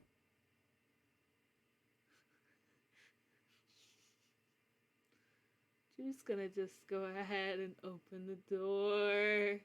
She's gonna just go ahead and open the door.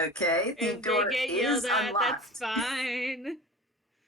Okay, the If they door get yelled is at, that's unlocked. fine.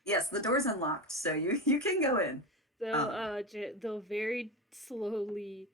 Yes, the door's unlocked, so you can go in. They'll very slowly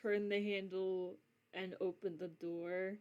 turn the handle and open the door.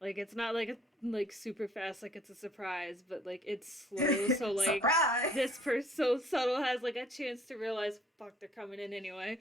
Like it's not like like super fast, like it's a surprise, but like it's slow. So like Surprise. this person so Subtle has like a chance to realize, fuck, they're coming in anyway.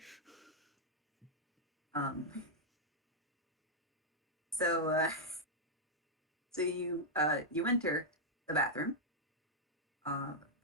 Um. So you enter the bathroom.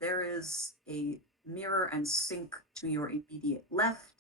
There is a mirror and sink to your immediate left.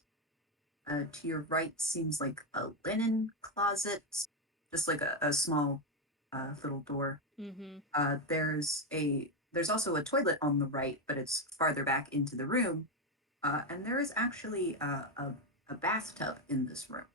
To your right seems like a linen closet, just like a small little door. Mm-hmm. There's also a toilet on the right, but it's farther back into the room. And there is actually a bathtub in this room.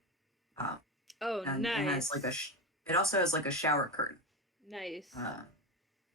Uh, Oh, and it has like nice. it also has like a shower curtain. Nice. Uh,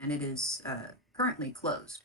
and it is currently closed.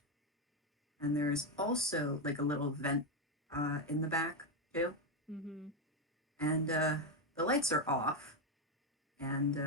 And there's also like a little vent in the back too. Mm-hmm. And the lights are off, and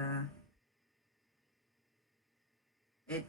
it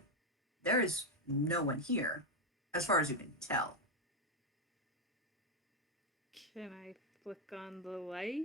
there is no one here, as far as you can tell. Can I flick on the light?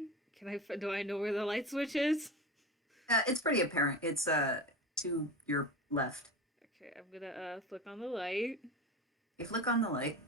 Do I know where the light switch is? It's pretty apparent. It's to your left. Okay, I'm gonna flick on the light. You flick on the light.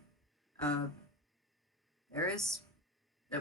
Uh, there is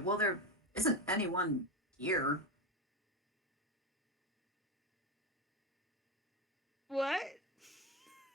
well, there isn't anyone here. What?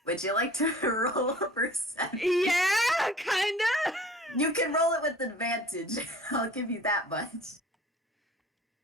Would you like to roll a percent? Yeah, kinda. You can roll it with advantage. I'll give you that much.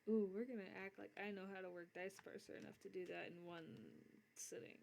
Ooh, we're gonna act like I know how to work Dice Parser enough to do that in one sitting.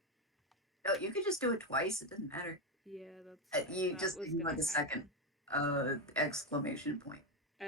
No, you could just do it twice. It doesn't matter. Yeah, that's what You I thought just was need gonna like a second happen. exclamation point. Oh.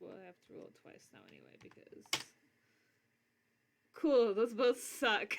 Well, I have to roll it twice now anyway because. Cool, those both suck.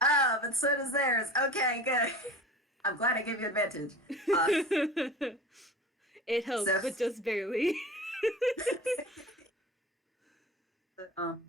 Oh, but so does theirs. Okay, good. I'm glad I gave you advantage. Uh, It helped, so, but just barely. um,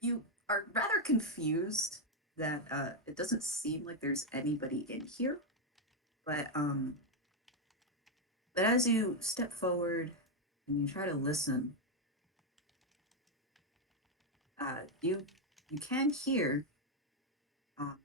you are rather confused that it doesn't seem like there's anybody in here, but but as you step forward and you try to listen, you can hear um,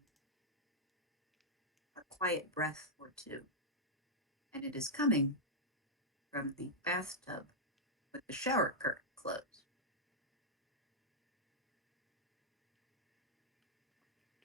a quiet breath or two, and it is coming from the bathtub with the shower curtain closed.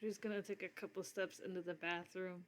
Just gonna take a couple steps into the bathroom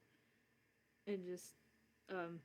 and just um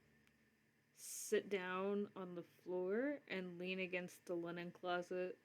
sit down on the floor and lean against the linen closet.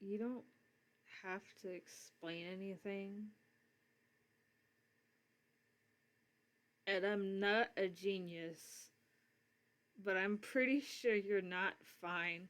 You don't have to explain anything. And I'm not a genius, but I'm pretty sure you're not fine.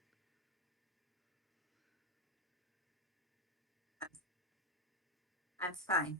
I'm fine.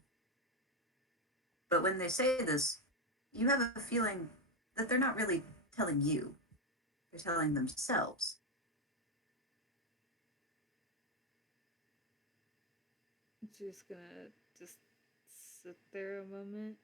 But when they say this, you have a feeling that they're not really telling you, they're telling themselves. Just gonna just sit there a moment.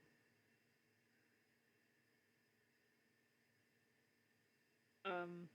Um,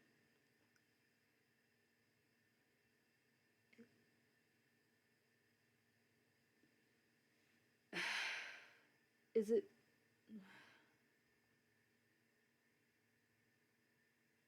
is it?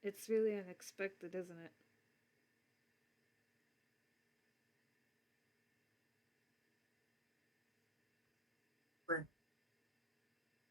It's really unexpected, isn't it? But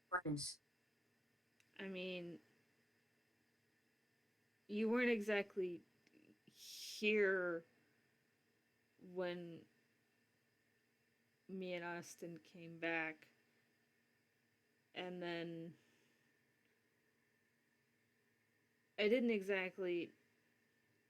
what is? I mean, you weren't exactly here when me and Austin came back, and then I didn't exactly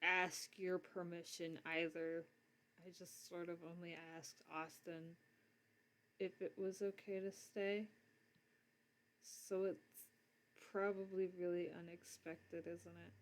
ask your permission either. I just sort of only asked Austin if it was okay to stay. So it's probably really unexpected, isn't it?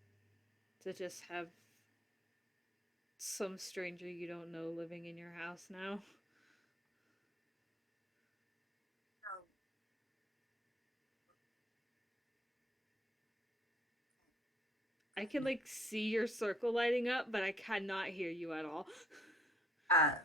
To just have some stranger you don't know living in your house now. No, I can like see your circle lighting up, but I cannot hear you at all.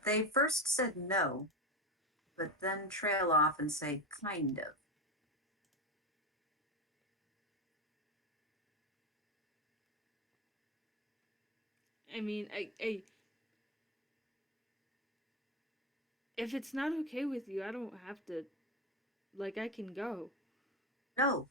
they first said no, but then trail off and say kind of. I mean, if it's not okay with you, I don't have to. Like, I can go. No,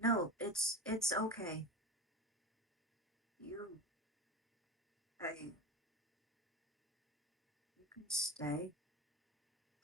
no, it's okay. You, I, you can stay,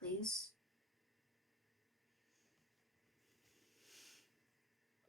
please.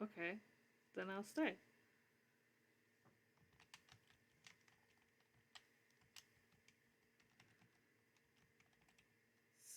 Okay, then I'll start.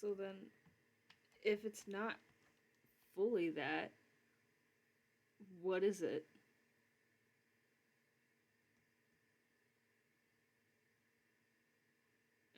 So then, if it's not fully that, what is it?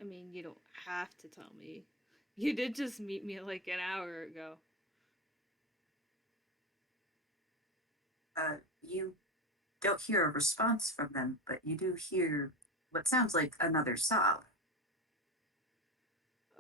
I mean, you don't have to tell me. You did just meet me like an hour ago. You don't hear a response from them, but you do hear what sounds like another sob.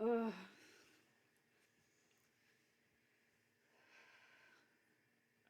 Ugh.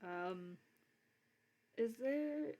Um, is there,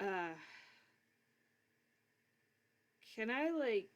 uh, can I like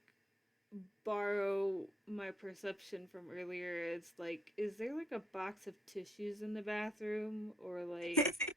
borrow my perception from earlier? It's like, is there like a box of tissues in the bathroom or like,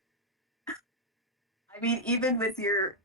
I mean, even with your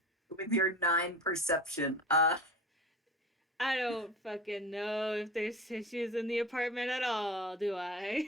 nine perception, I don't fucking know if there's tissues in the apartment at all, do I?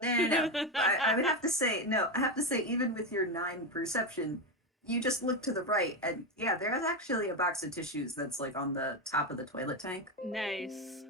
no. I would have to say no. I have to say, even with your nine perception, you just look to the right, and yeah, there's actually a box of tissues that's like on the top of the toilet tank. Nice.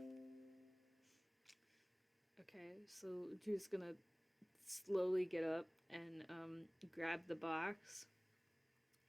Okay, so Drew's gonna slowly get up and grab the box,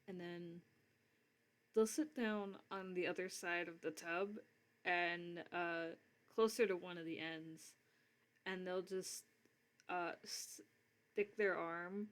and then they'll sit down on the other side of the tub and closer to one of the ends, and they'll just stick their arm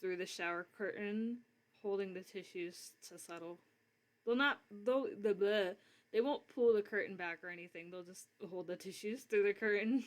through the shower curtain, holding the tissues to Suttel. They'll not they'll the bleh, they won't pull the curtain back or anything. They'll just hold the tissues through the curtain.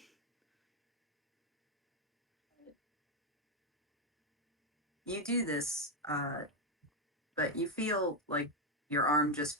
You do this, but you feel like your arm just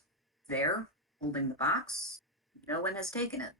there, holding the box. No one has taken it.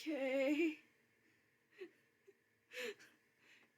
Okay.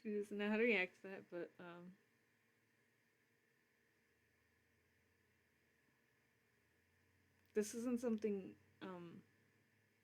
He doesn't know how to react to that, but this isn't something um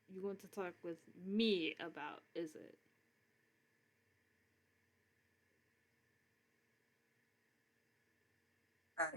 you want to talk with me about, is it?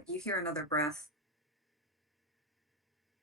You hear another breath,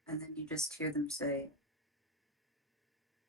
and then you just hear them say,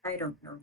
I don't know.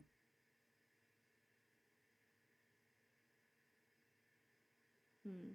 Hmm.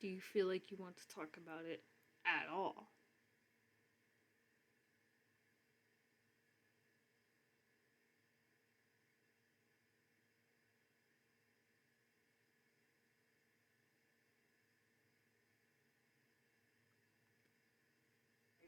Do you feel like you want to talk about it at all?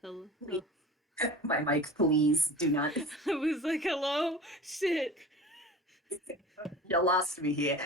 Hello? Please. My mic, please do not. I was like, hello? Shit. You lost me here.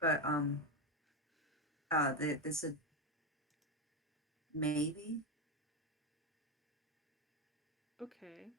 But, this is maybe. Okay.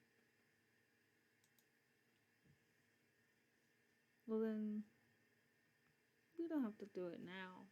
Well, then, we don't have to do it now.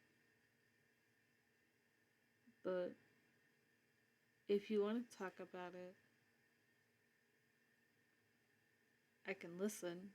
But if you want to talk about it, I can listen.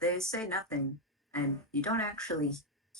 They say nothing, and you don't actually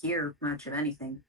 hear much of anything.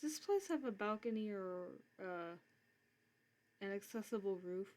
Does this place have a balcony or an accessible roof?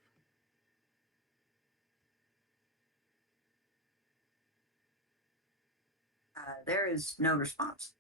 There is no response.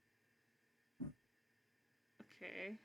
Okay.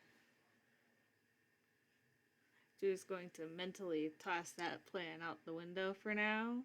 Drew's going to mentally toss that plan out the window for now.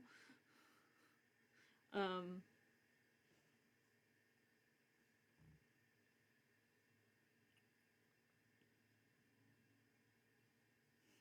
Um,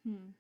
hmm.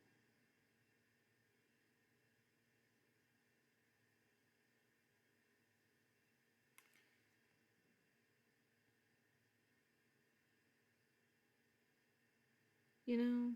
You know,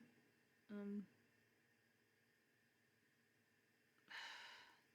um,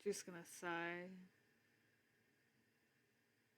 just gonna sigh,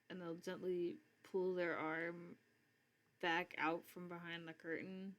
and they'll gently pull their arm back out from behind the curtain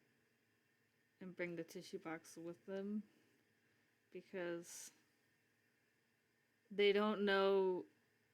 and bring the tissue box with them because they don't know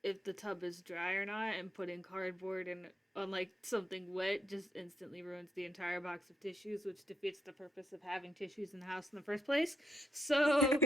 if the tub is dry or not, and putting cardboard and on like something wet just instantly ruins the entire box of tissues, which defeats the purpose of having tissues in the house in the first place. So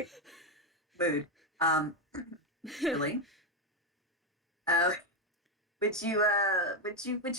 Mood. Um, Actually, uh, would you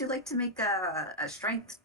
like to make a strength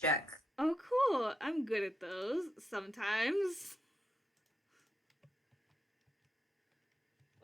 check? oh cool, I'm good at those sometimes.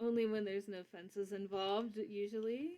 Only when there's no fences involved, usually.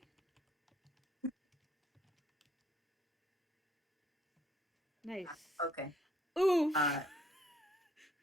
Nice. Okay. Oof. Uh,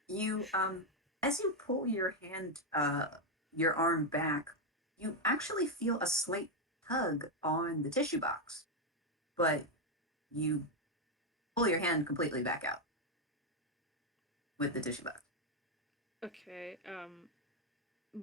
you as you pull your arm back, you actually feel a slight tug on the tissue box, but you pull your hand completely back out with the tissue box. Okay,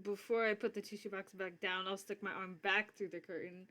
before I put the tissue box back down, I'll stick my arm back through the curtain.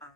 Um,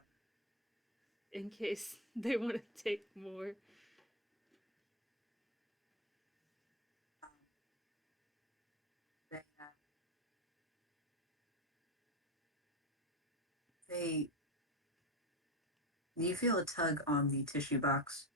In case they want to take more. um, they, they you feel a tug on the tissue box.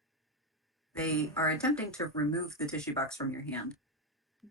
They are attempting to remove the tissue box from your hand.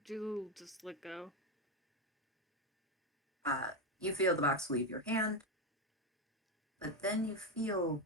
Do just let go. Uh, you feel the box leave your hand, but then you feel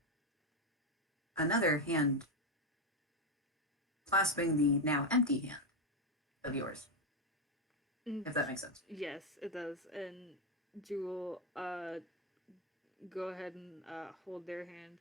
another hand clasping the now empty hand of yours, Mm, if that makes sense. yes, it does. And Jewel, go ahead and hold their hand.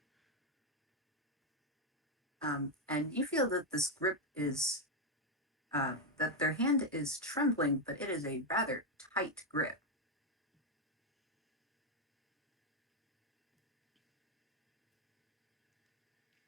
And you feel that this grip is, that their hand is trembling, but it is a rather tight grip.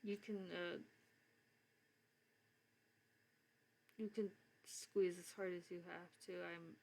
You can, you can squeeze as hard as you have to. I'm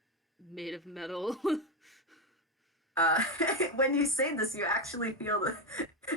made of metal. Uh, when you say this, you actually feel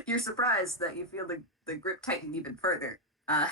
you're surprised that you feel the grip tighten even further. But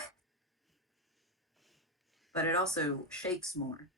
it also shakes more.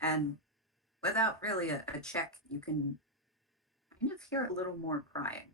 And without really a check, you can kind of hear a little more crying.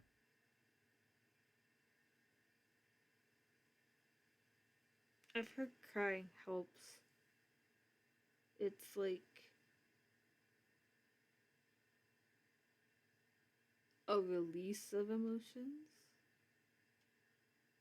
I've heard crying helps. It's like a release of emotions,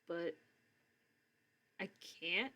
but I can't,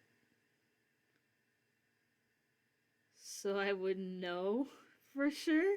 so I wouldn't know for sure.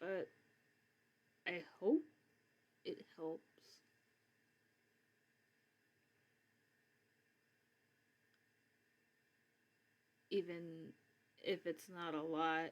But I hope it helps. Even if it's not a lot.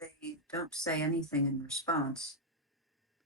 They don't say anything in response,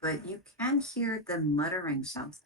but you can hear them muttering something.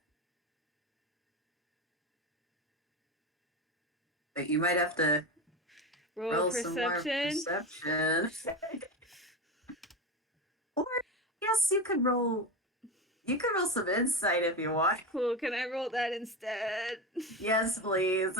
But you might have to Roll roll some more perception. perception. Or yes, you can roll some insight if you want. Cool, can I roll that instead? Yes, please.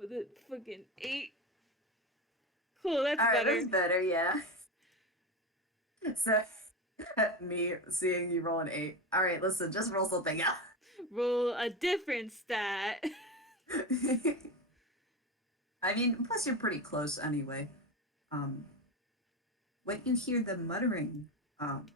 With a fucking 8. Cool, that's All right, better. that's better, yeah. So me seeing you roll an 8. All right, listen, just roll something else. Roll a different stat. I mean, plus you're pretty close anyway. Um, what you hear them muttering um,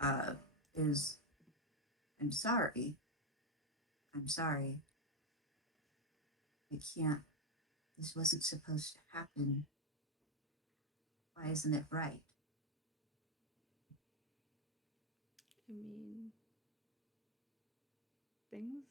uh, is, I'm sorry. I'm sorry. I can't. This wasn't supposed to happen. Why isn't it right? I mean, things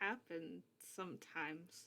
happen sometimes.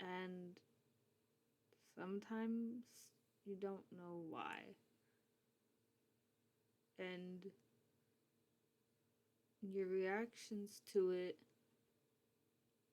And Sometimes you don't know why. And your reactions to it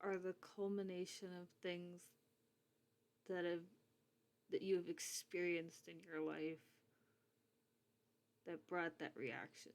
are the culmination of things that have that you have experienced in your life that brought that reaction.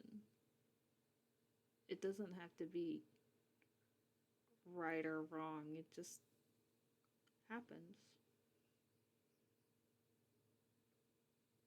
It doesn't have to be right or wrong. It just happens.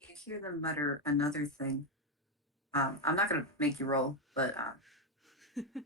You hear them mutter another thing. I'm not gonna make you roll, but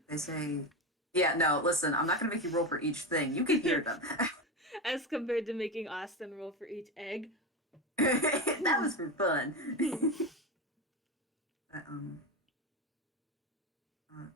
they say, "Yeah, no, listen, I'm not gonna make you roll for each thing. You can hear them." As compared to making Austin roll for each egg. That was for fun. But,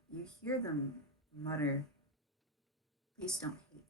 you hear them mutter, "Please don't hate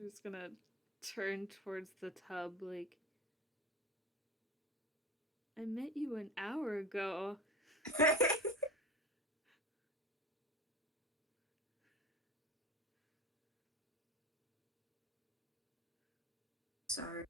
me." Just gonna turn towards the tub like, I met you an hour ago. Sorry.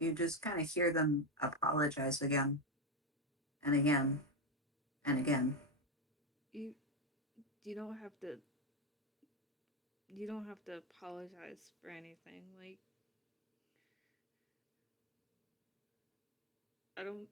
You just kind of hear them apologize again and again and again. You you don't have to you don't have to apologize for anything. Like, I don't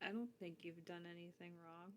I don't think you've done anything wrong.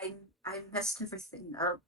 I I messed everything up.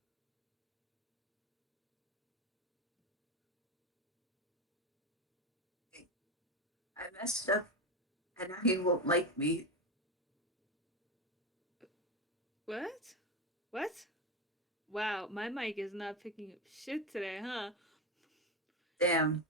I messed up, and now you won't like me. What? What? Wow, my mic is not picking up shit today, huh? Damn.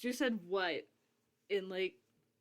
Drew said what in like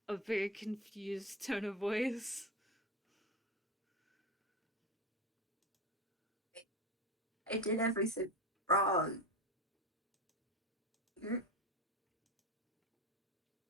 a very confused tone of voice. I did everything wrong. You're,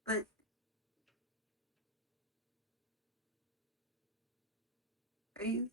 but are you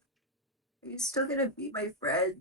are you still gonna be my friend?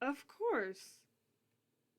Of course.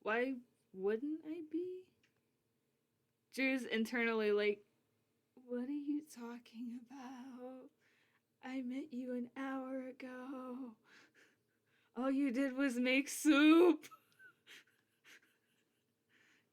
Why wouldn't I be? Drew's internally like, what are you talking about? I met you an hour ago. All you did was make soup.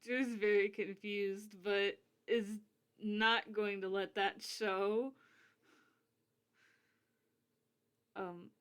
Drew's very confused, but is not going to let that show. Um,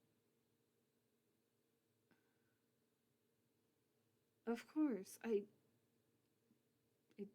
of course, I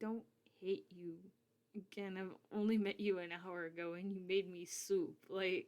don't hate you. Again, I've only met you an hour ago and you made me soup. Like,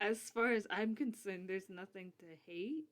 as far as I'm concerned, there's nothing to hate.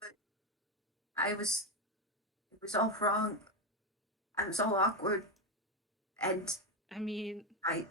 But I was it was all wrong. I was all awkward, and I mean, I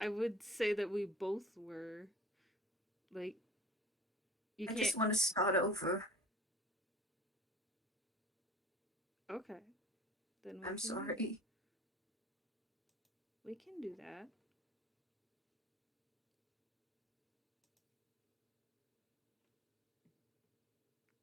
I would say that we both were. Like, you I can't. just want to start over. Okay, then I'm sorry. we can do that.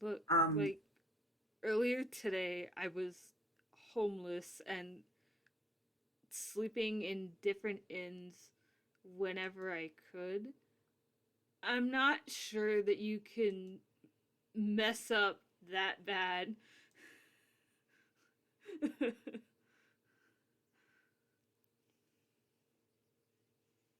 Look, Um, like, earlier today, I was homeless and sleeping in different inns whenever I could. I'm not sure that you can mess up that bad.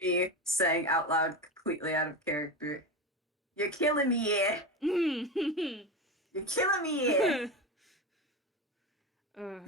me saying out loud, completely out of character. You're killing me, yeah. You're killing me, yeah. uh,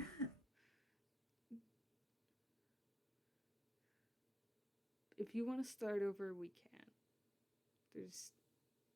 if you want to start over, we can. There's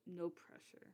no pressure.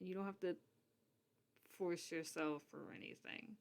And you don't have to force yourself or anything.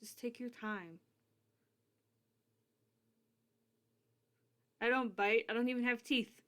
Just take your time. I don't bite. I don't even have teeth.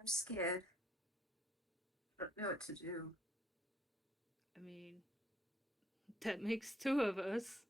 I'm scared. I don't know what to do. I mean, that makes two of us.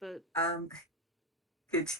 But Um, good.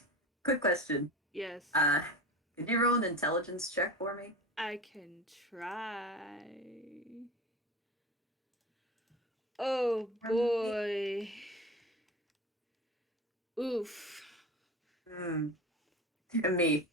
Quick question. yes, Uh, can you roll an intelligence check for me? I can try. Oh boy. Oof. Hmm. Me.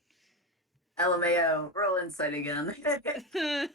LMAO. Roll insight again. I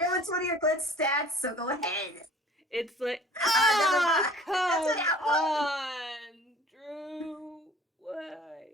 know it's one of your good stats, so go ahead. It's like, Never ah, mind. That's an come outlier. on, Drew. Why?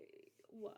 Why?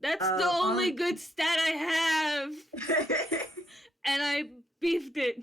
That's the only On. good stat I have, and I beefed it.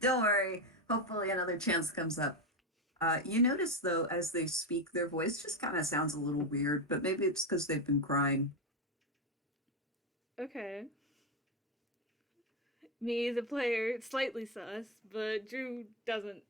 Don't worry. Hopefully, another chance comes up. You notice, though, as they speak, their voice just kind of sounds a little weird, but maybe it's because they've been crying. Okay. Me, the player, slightly sus, but Drew doesn't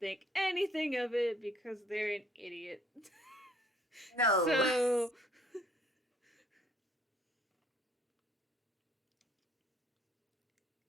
think anything of it because they're an idiot. No. So,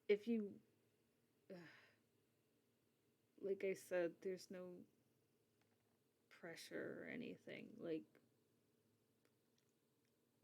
if you, like I said, there's no pressure or anything. Like,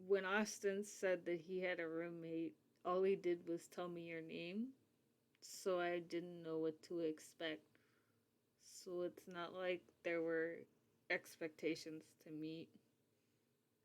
when Austin said that he had a roommate, all he did was tell me your name, so I didn't know what to expect. So it's not like there were expectations to meet.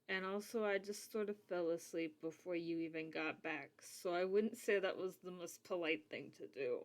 And also, I just sort of fell asleep before you even got back, so I wouldn't say that was the most polite thing to do.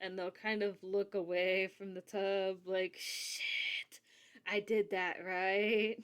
And they'll kind of look away from the tub, like, shit, I did that, right?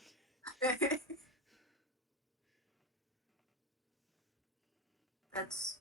That's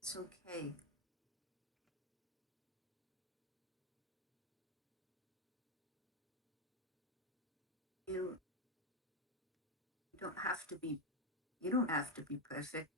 it's okay. You you don't have to be you don't have to be perfect.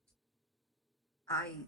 I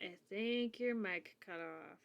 I think your mic cut off.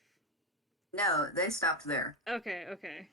no, they stopped there. Okay, okay.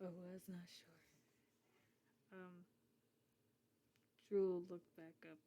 I was not sure. Drew looked back up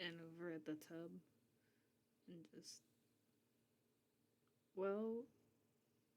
and over at the tub and just, well,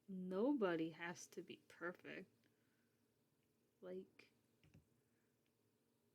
nobody has to be perfect. Like,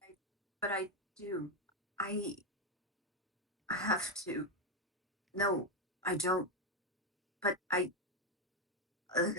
I, but I do. I I have to. No, I don't. But I. Ugh.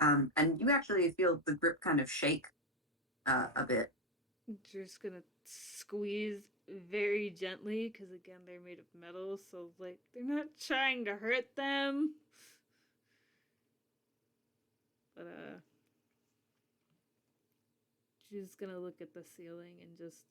And you actually feel the grip kind of shake a bit. just gonna squeeze very gently because again they're made of metal, so like they're not trying to hurt them. But she's gonna look at the ceiling and just,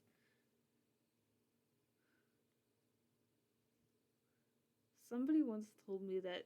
somebody once told me that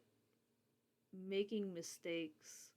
making mistakes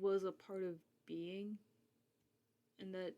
was a part of being, and that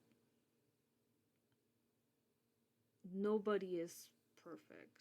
nobody is perfect.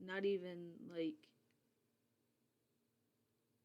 Not even like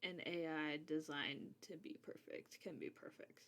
an AI designed to be perfect can be perfect.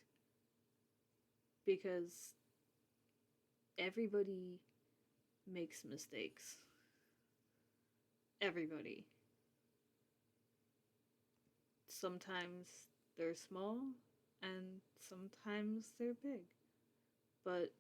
Because everybody makes mistakes. Everybody. Sometimes they're small and sometimes they're big. But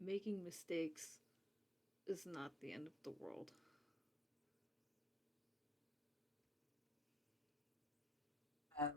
making mistakes is not the end of the world.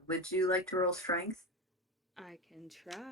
Would you like to roll strength? I can try.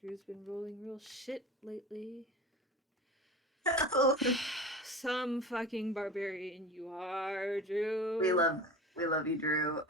Drew's been rolling real shit lately. Some fucking barbarian you are, we Drew. love we love you, Drew.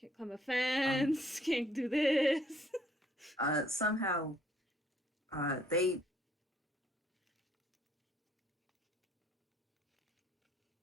Can't climb a Um, fence. Can't do this. Somehow, they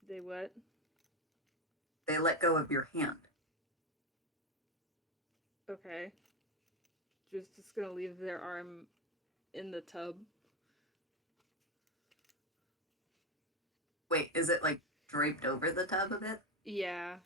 They what? let go of your hand. Okay. Just gonna leave their arm in the tub. Wait, is it like draped over the tub a bit? Yeah.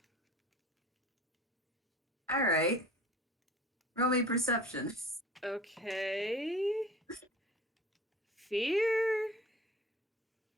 All right. Roll me perception. Okay. Fear?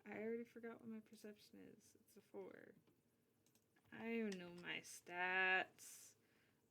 I already forgot what my perception is. It's a 4. I don't know my stats.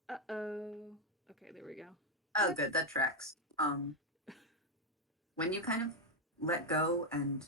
Uh-oh. Okay, there we go. Oh, good. That tracks. When you kind of let go and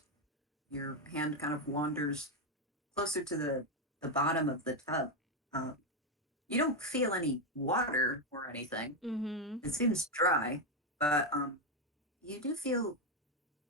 your hand kind of wanders closer to the bottom of the tub, um, you don't feel any water or anything. Mm-hmm. It seems dry, but you do feel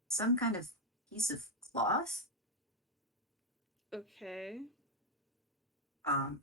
some kind of piece of cloth. Okay. Um,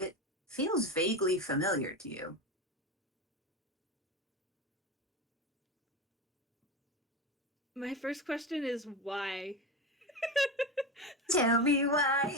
it feels vaguely familiar to you. My first question is why? Tell me why.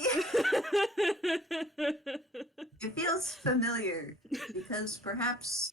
It feels familiar because perhaps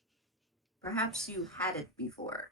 you had it before.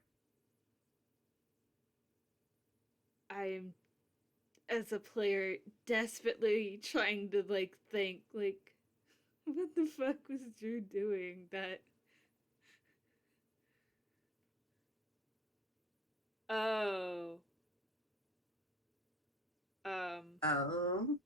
I'm, as a player, desperately trying to, think, what the fuck was Drew doing that... Oh. Um, Oh,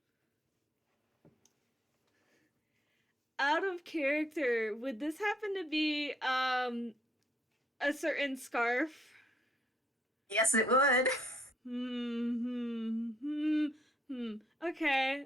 Out of character, would this happen to be, a certain scarf? yes, it would. Okay,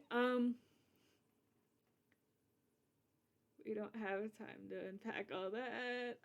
we don't have time to unpack all that.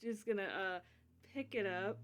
Just gonna, pick it up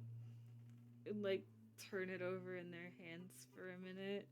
and, turn it over in their hands for a minute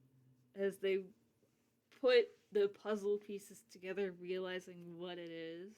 as they put the puzzle pieces together, realizing what it is.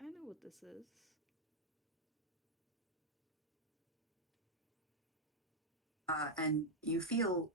I know what this is. And you feel,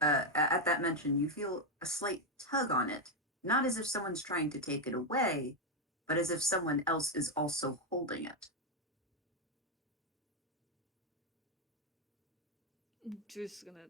at that mention, you feel a slight tug on it. Not as if someone's trying to take it away, but as if someone else is also holding it. Just gonna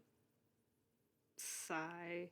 sigh.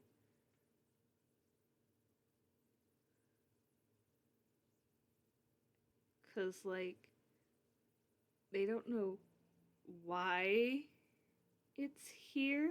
Cause, they don't know why it's here,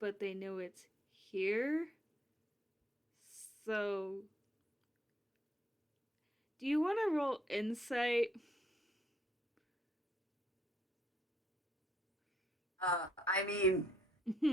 but they know it's here. So, do you want to roll insight? I mean,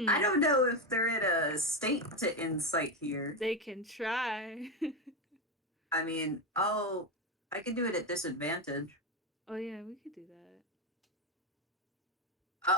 I don't know if they're in a state to insight here. They can try. I mean, I can do it at disadvantage. Oh, yeah, we could do that.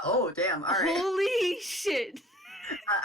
Oh, damn. All right. Holy shit!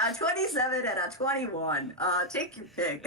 A 27 and a 21. Take your pick.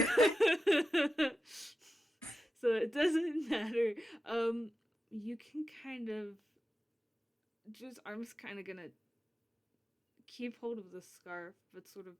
So it doesn't matter. You can kind of... Drew's arm's kind of gonna keep hold of the scarf, but sort of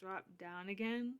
drop down again.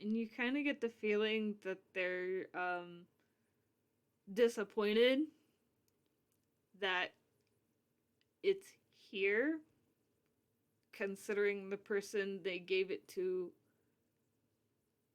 And you kind of get the feeling that they're disappointed that it's here, considering the person they gave it to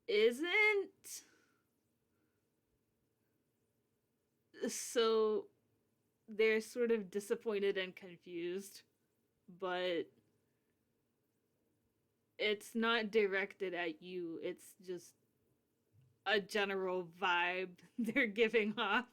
isn't. So they're sort of disappointed and confused, but it's not directed at you. It's just a general vibe they're giving off.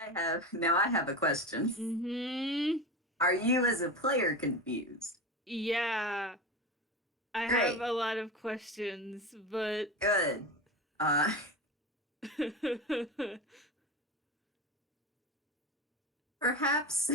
I have a question. Mm-hmm. Are you as a player confused? Yeah. I Great. have a lot of questions, but... Good. Uh, perhaps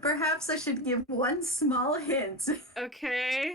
Perhaps I should give one small hint. Okay.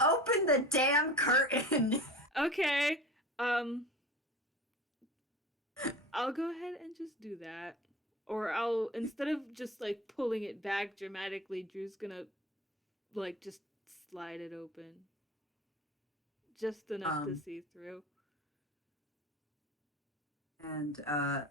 Open the damn curtain. Okay. Um, I'll go ahead and just do that. Or I'll, instead of just like pulling it back dramatically, Drew's gonna like just slide it open. Just enough to Um, see through. and uh,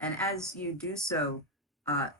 and as you do so,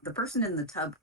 the person in the tub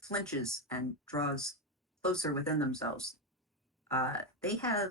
flinches and draws closer within themselves. They have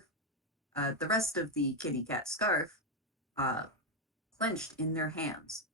the rest of the kitty cat scarf uh, clenched in their hands,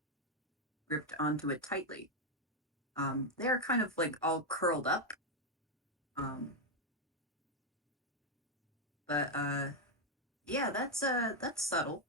gripped onto it tightly. They're kind of like all curled up. Um, but yeah, that's subtle.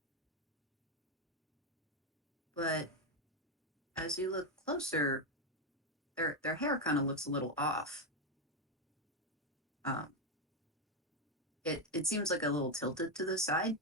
But as you look closer, their hair kind of looks a little off. Um, it seems like a little tilted to the side,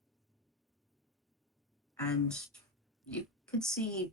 and you could see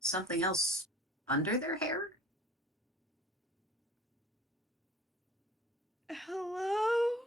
something else under their hair. Hello?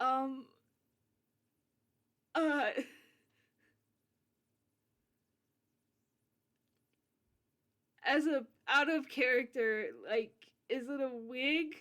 Um, uh, as a out of character, like, is it a wig?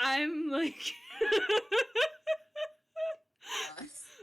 I'm like.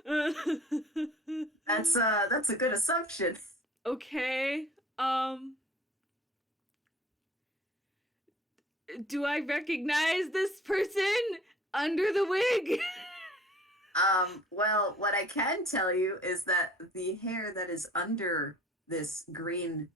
Uh, that's a good assumption. Okay. Um, do I recognize this person under the wig? Well, what I can tell you is that the hair that is under this green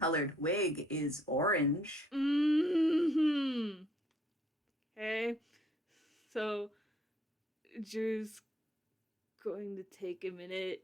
colored wig is orange. Mm-hmm. Okay. So Drew's going to take a minute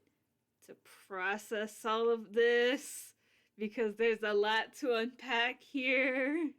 to process all of this because there's a lot to unpack here.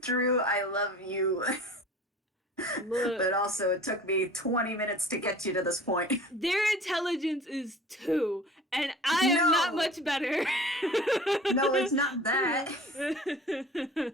Drew, I love you. Look, But also, it took me 20 minutes to get you to this point. their intelligence is 2, and I am not No! much better. No, it's not that.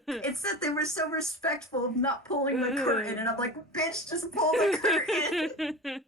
It's that they were so respectful of not pulling the curtain, and I'm like, bitch, just pull the curtain!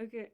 Okay,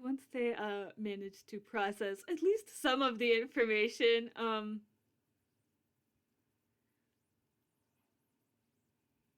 once they manage to process at least some of the information,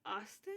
Austin?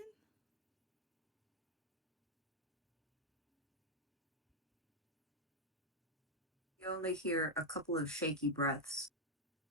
You only hear a couple of shaky breaths,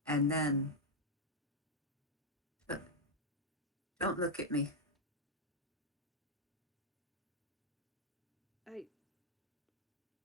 and then. Don't look at me. I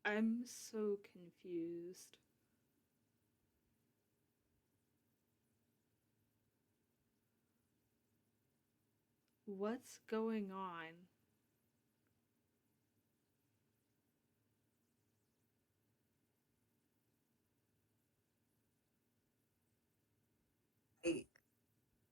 I'm so confused. What's going on? I,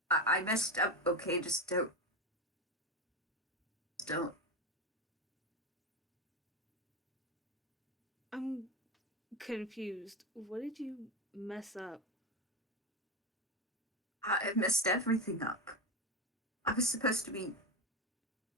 I messed up. Okay, just don't. I'm confused. What did you mess up? I messed everything up. I was supposed to be.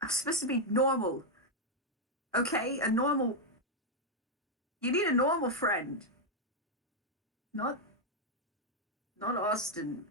I'm supposed to be normal. Okay, a normal. You need a normal friend. Not, not Austin.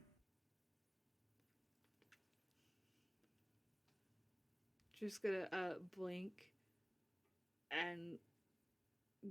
Just gonna blink and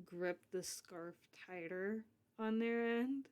grip the scarf tighter on their end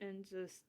and just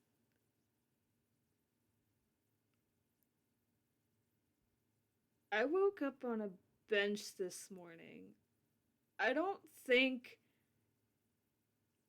I woke up on a bench this morning. I don't think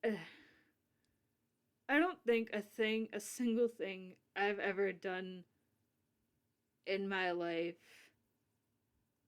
I don't think a single thing I've ever done in my life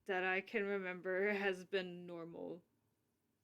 that I can remember has been normal.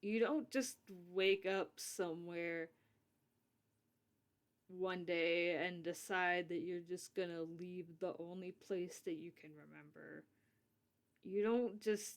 You don't just wake up somewhere one day and decide that you're just gonna leave the only place that you can remember. You don't just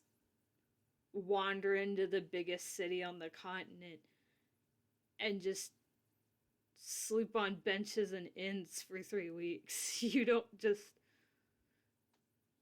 wander into the biggest city on the continent and just sleep on benches and inns for 3 weeks. You don't just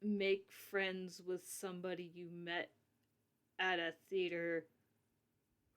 make friends with somebody you met at a theater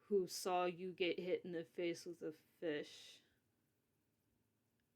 who saw you get hit in the face with a fish.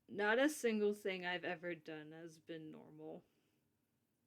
Not a single thing I've ever done has been normal.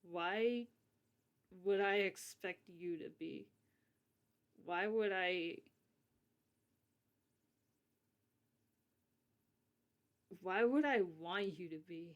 Why would I expect you to be? Why would I. Why would I want you to be?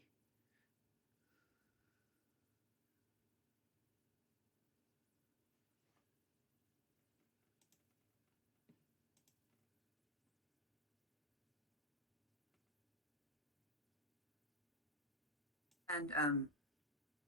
And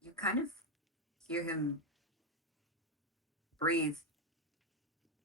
you kind of hear him breathe.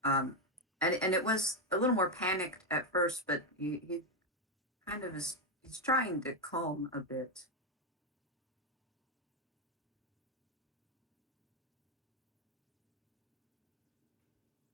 Um, and it was a little more panicked at first, but he kind of is. He's trying to calm a bit.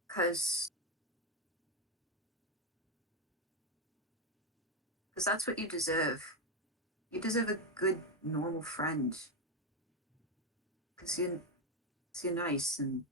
Because that's what you deserve. You deserve a good, normal friend. Because you're nice and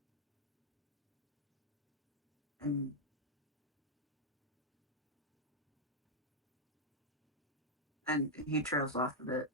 and he trails off a bit.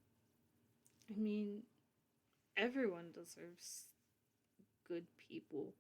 I mean, everyone deserves good people.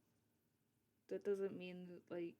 That doesn't mean that, like,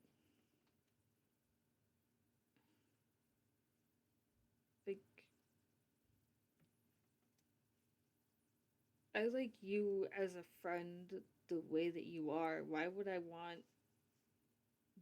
I like you as a friend the way that you are. Why would I want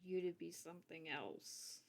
you to be something else?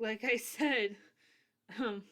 Like I said, um,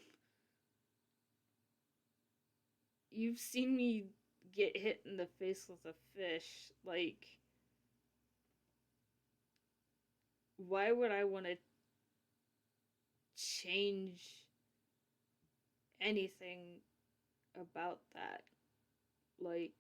you've seen me get hit in the face with a fish. Like, why would I want to change anything about that? Like,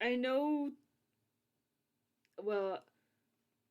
I know, well,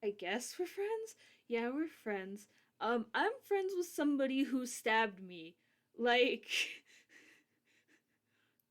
I guess we're friends? Yeah, we're friends. I'm friends with somebody who stabbed me. Like,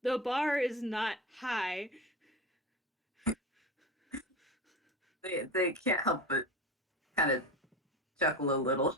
the bar is not high. They can't help but kind of chuckle a little.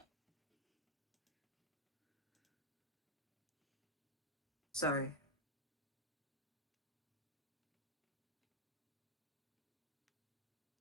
Sorry.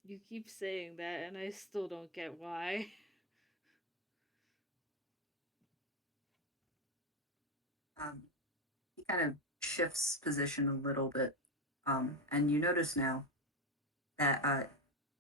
You keep saying that, and I still don't get why. He kind of shifts position a little bit, and you notice now that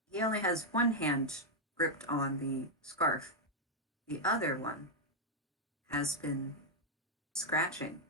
he only has one hand gripped on the scarf. The other one has been scratching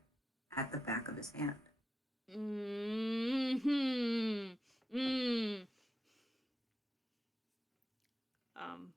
at the back of his hand. Mm-hmm. Mm. Um.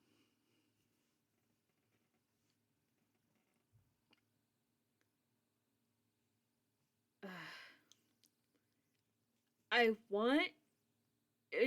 I want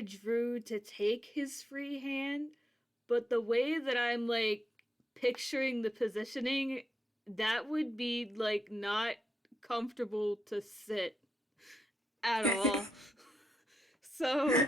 Drew to take his free hand, but the way that I'm like picturing the positioning, that would be like not comfortable to sit at all. So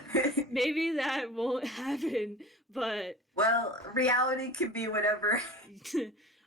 maybe that won't happen, but Well, reality can be whatever.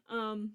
um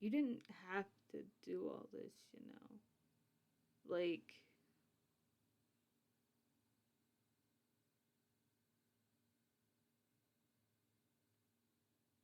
you didn't have to do all this, you know. Like,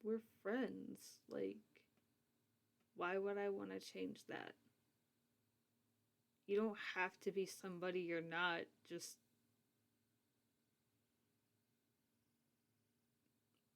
we're friends. Like, why would I want to change that? You don't have to be somebody you're not. Just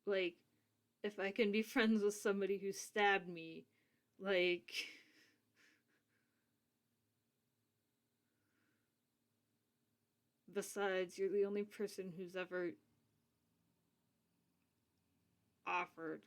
like, if I can be friends with somebody who stabbed me, like, besides, you're the only person who's ever offered.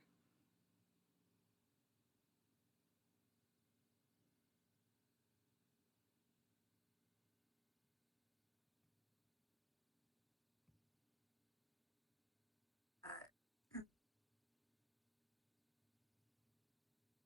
Uh,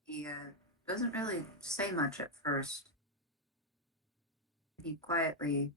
he doesn't really say much at first. He quietly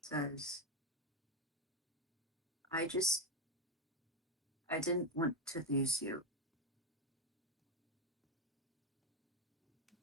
says, I just, I didn't want to lose you.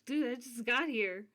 Dude, I just got here.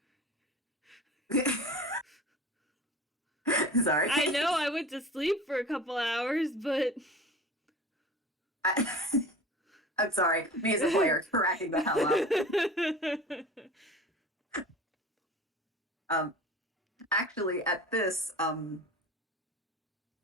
Sorry. I know I went to sleep for a couple hours, but I, I'm sorry. Me as a player, cracking the hell up. Um, actually, at this,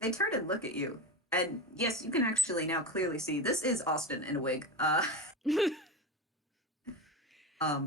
they turn and look at you, and yes, you can actually now clearly see this is Austin in a wig.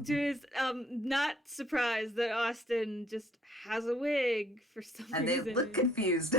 Just not surprised that Austin just has a wig for some and reason. they look confused.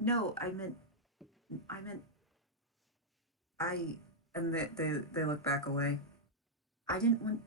No, I meant, I, and they look back away. I didn't want.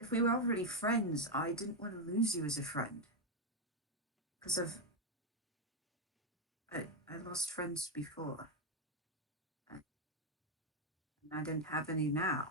If we were already friends, I didn't want to lose you as a friend. Because I lost friends before. I, and I didn't have any now.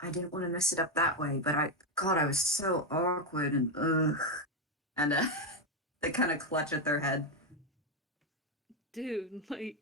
I didn't want to mess it up that way, but God, I was so awkward and ugh. And they kind of clutch at their head. Dude, like,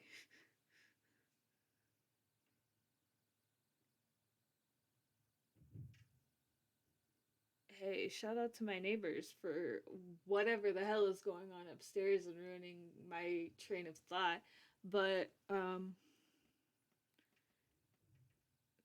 hey, shout out to my neighbors for whatever the hell is going on upstairs and ruining my train of thought. But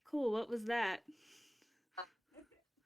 cool, what was that?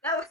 That was,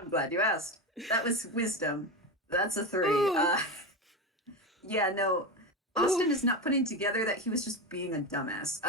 I'm glad you asked. That was wisdom. That's a 3. Oof. Yeah, no. Austin Oof. is not putting together that he was just being a dumbass.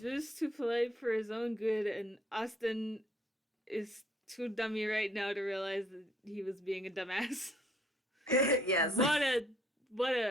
Just too polite for his own good, and Austin is too dummy right now to realize that he was being a dumbass. Yes. What a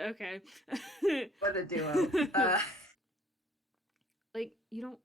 okay. What a duo. Like, you don't,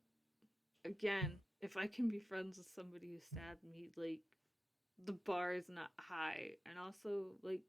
again, if I can be friends with somebody who stabbed me, like, the bar is not high. And also, like,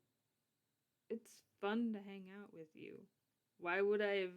it's fun to hang out with you. Why would I have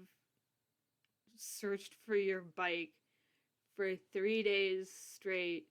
searched for your bike for 3 days straight?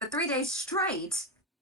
For 3 days straight?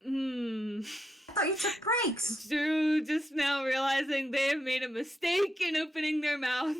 Hmm. I thought you took breaks. Drew just now realizing they have made a mistake in opening their mouth.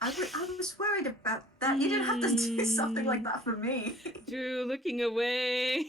I was worried about that. You didn't have to do something like that for me. Drew looking away.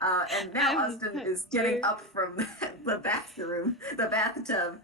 And now Austin is getting up from the bathroom, the bathtub.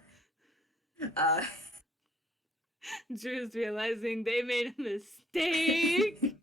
Drew's realizing they made a mistake.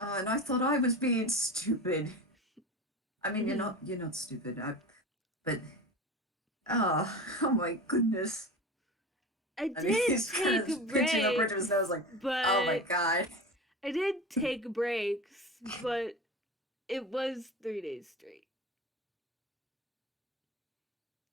And I thought I was being stupid. I mean, you're not stupid. But oh my goodness. I I did mean, he's take kind a of pinching the bridge of break, his nose, like, but oh my god. I did take breaks, but it was 3 days straight.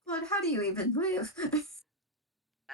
But how do you even live?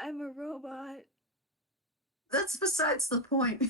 I'm a robot. That's besides the point.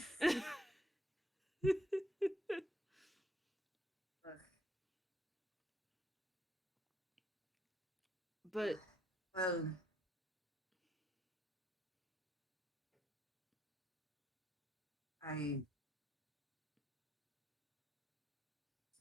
But Well, I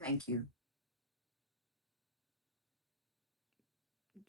thank you.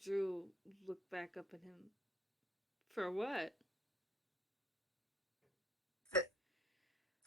Drew looked back up at him. For what?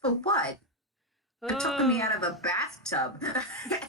For what? They're talking me Oh, out of a bathtub.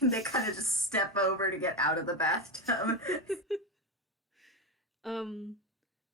And they kind of just step over to get out of the bathtub. um,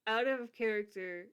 out of character.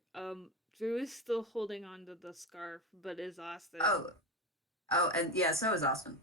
Drew is still holding on to the scarf, but is Austin. Oh, and yeah, so is Austin.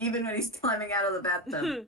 Even when he's climbing out of the bathtub.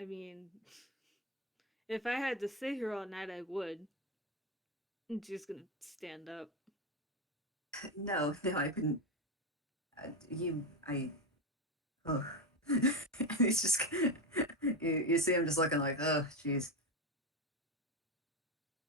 I mean, if I had to sit here all night, I would. I'm just gonna stand up. No, no, I couldn't. Oh. He's just, you see him just looking like, oh, jeez.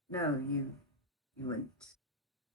No, you wouldn't.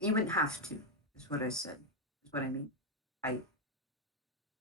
You wouldn't have to, is what I said, is what I mean. I,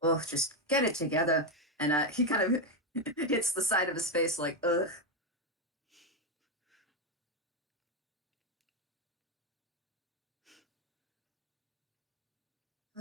oh, just get it together. And he kind of hits the side of his face like, ugh.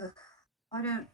Ugh. Why don't,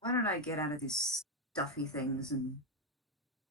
why don't I get out of these stuffy things and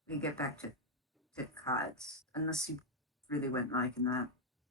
we get back to cards? Unless you really weren't liking that.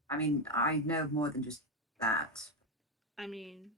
I mean, I know more than just that. I mean,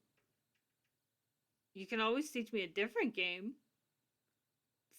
you can always teach me a different game.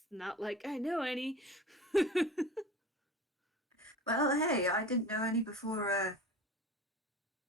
It's not like I know any. Well, hey, I didn't know any before,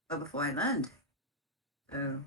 well, before I learned. So,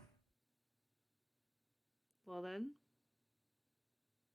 Well, then,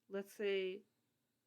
let's say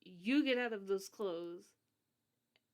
you get out of those clothes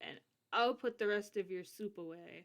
and I'll put the rest of your soup away.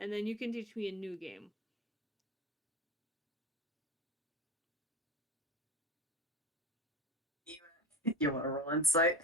And then you can teach me a new game. you want to roll insight?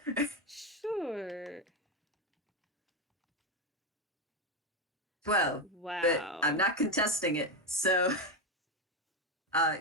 Sure. 12, but I'm Wow. not contesting it. So,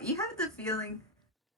you have the feeling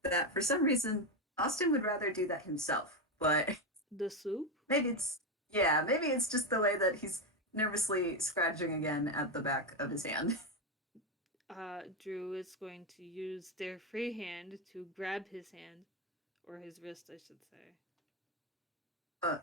that for some reason Austin would rather do that himself, but The soup? maybe it's yeah, maybe it's just the way that he's nervously scratching again at the back of his hand. Drew is going to use their free hand to grab his hand, or his wrist, I should say. Uh,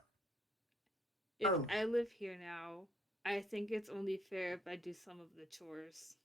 If oh, I live here now, I think it's only fair if I do some of the chores.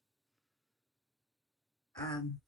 um,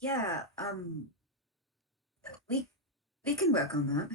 yeah, we we can work on that.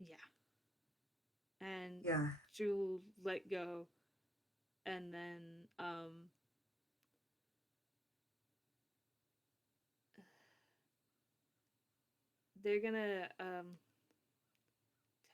Yeah. And Yeah. Drew let go, and then they're gonna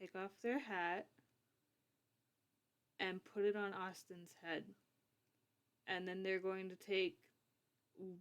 take off their hat and put it on Austin's head. And then they're going to take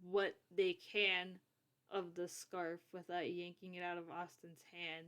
what they can of the scarf without yanking it out of Austin's hand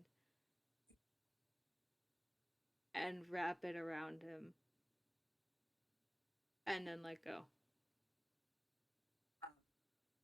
and wrap it around him and then let go.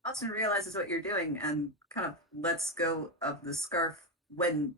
Austin realizes what you're doing and kind of lets go of the scarf when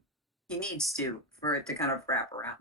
he needs to for it to kind of wrap around.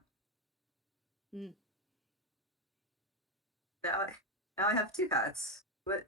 Mm. Now, now I have two hats. What?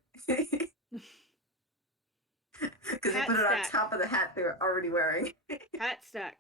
Because they Hat put it on stack. top of the hat they were already wearing. Hat stack.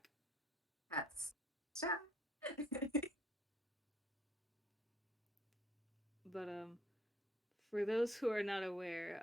Hats. But for those who are not aware,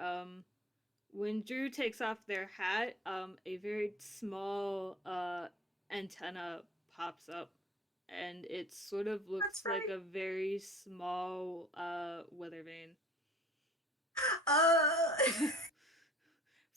when Drew takes off their hat, a very small antenna pops up, and it sort of looks That's like right. a very small weather vane. Uh,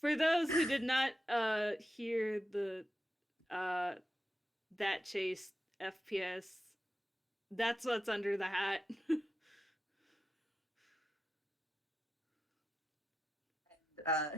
For those who did not hear the uh, that chase FPS, that's what's under the hat. uh,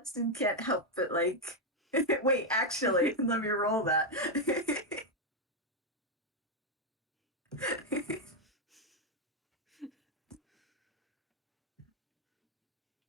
Austin can't help but like. Wait, actually, let me roll that.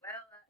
well,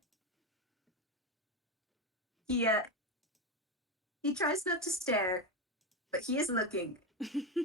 he tries not to stare, but he is looking,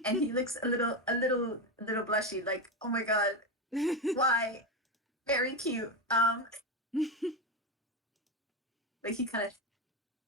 and he looks a little blushy, like, oh my god, why? Very cute. But he kind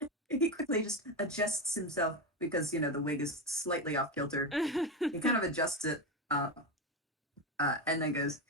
of he quickly just adjusts himself because the wig is slightly off kilter. He kind of adjusts it, and then goes,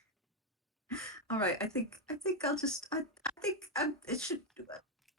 "All right, I think I think it should.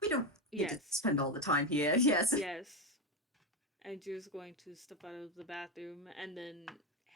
We don't need to Yes, spend all the time here. Yes." yes. And Drew's going to step out of the bathroom and then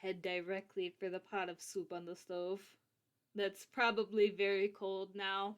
head directly for the pot of soup on the stove. That's probably very cold now.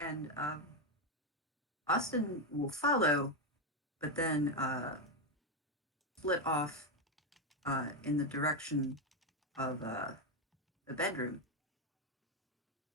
and Austin will follow, but then split off in the direction of the bedroom.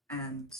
And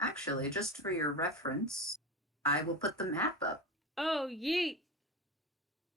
actually, just for your reference, I will put the map up Oh, yeet!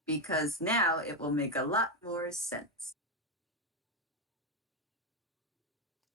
because now it will make a lot more sense.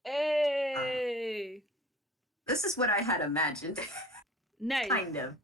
Uh, Hey! this is what I had imagined, Nice. kind of.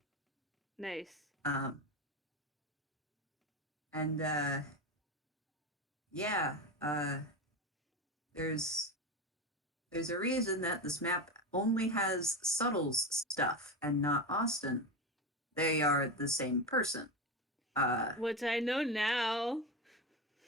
Nice. Um, and yeah, there's there's a reason that this map only has Suttel's stuff and not Austin. They are the same person. Uh, Which I know now.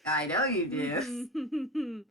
I know you do.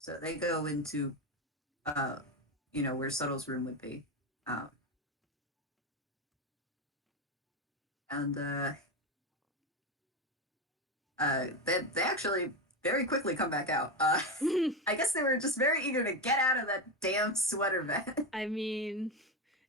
So they go into, uh, where Subtle's room would be, um, and they actually very quickly come back out. I guess they were just very eager to get out of that damn sweater vent. I mean,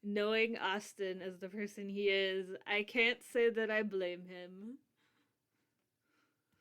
knowing Austin as the person he is, I can't say that I blame him.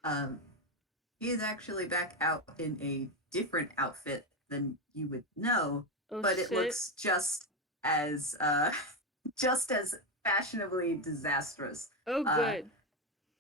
um, he is actually back out in a different outfit than you would know, Oh but it shit. looks as just as fashionably disastrous. Oh Uh, good.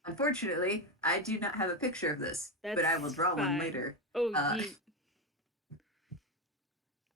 Unfortunately, I do not have a picture of this, but That's I will draw one fine. later. Oh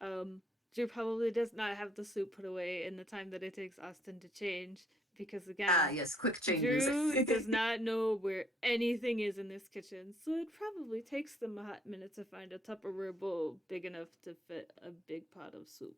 yeet. Drew probably does not have the suit put away in the time that it takes Austin to change because again, Yes, quick changes. Drew does not know where anything is in this kitchen, so it probably takes them a hot minute to find a Tupperware bowl big enough to fit a big pot of soup.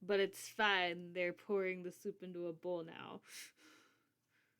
But it's fine, they're pouring the soup into a bowl now.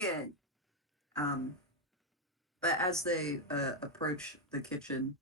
Good. Um, but as they approach the kitchen,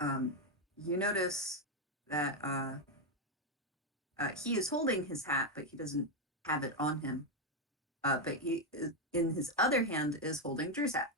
you notice that he is holding his hat, but he doesn't have it on him. But he, in his other hand, is holding Drew's hat.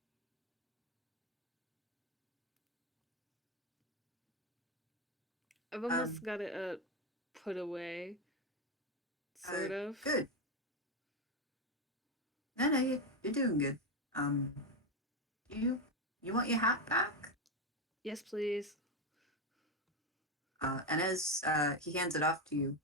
I've Um, almost got it put away, sort of. Good. No, you're doing good. Um, you want your hat back? Yes, please. And as he hands it off to you,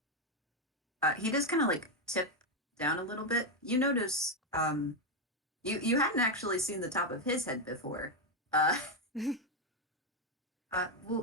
he does kind of like tip down a little bit. You notice you hadn't actually seen the top of his head before. Well,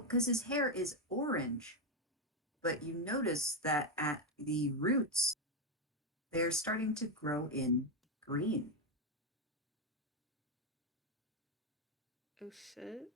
because his hair is orange, but you notice that at the roots they're starting to grow in green. Oh shit.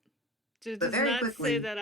Drew But does very not say quickly, that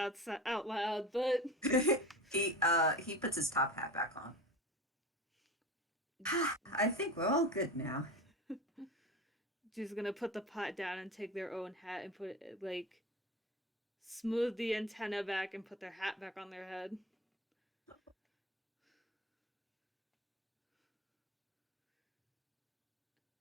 out loud, but he puts his top hat back on. I think we're all good now. Drew's gonna put the pot down and take their own hat and put it, like, smooth the antenna back and put their hat back on their head.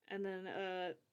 And then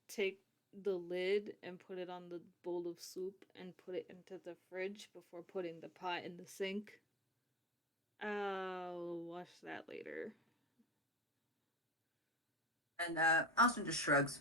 take the lid and put it on the bowl of soup and put it into the fridge before putting the pot in the sink. I'll wash that later. And Austin just shrugs.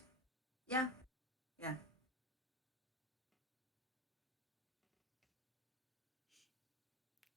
Yeah, yeah.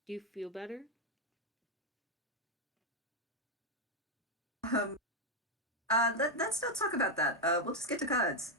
Do you feel better? Um, let's not talk about that. We'll just get to cards.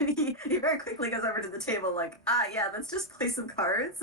And he very quickly goes over to the table, like, yeah, let's just play some cards.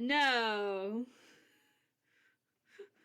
No.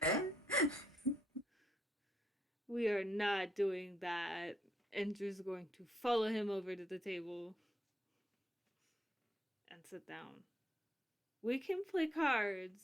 Eh? We are not doing that. Andrew's going to follow him over to the table and sit down. We can play cards,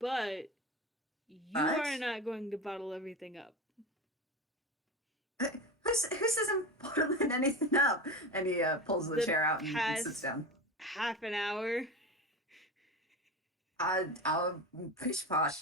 but you But are not going to bottle everything up. who says I'm bottling anything up? And he pulls the chair out and sits Past down. half an hour. I'll pish posh.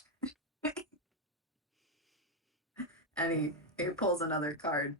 And he pulls another card.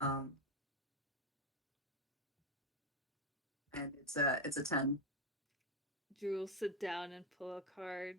Um, and it's a 10. Drew will sit down and pull a card.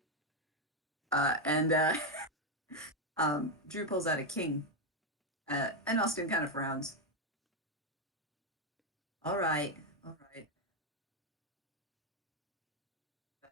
And Drew pulls out a king, and Austin kind of frowns. All right, all right. But,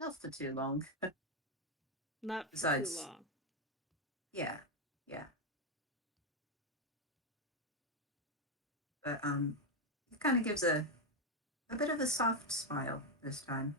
not for too long. Not for too Besides, long. yeah, yeah. But it kind of gives a bit of a soft smile this time.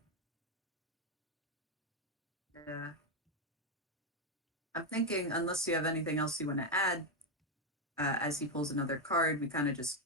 I'm thinking, unless you have anything else you want to add, as he pulls another card, we kind of just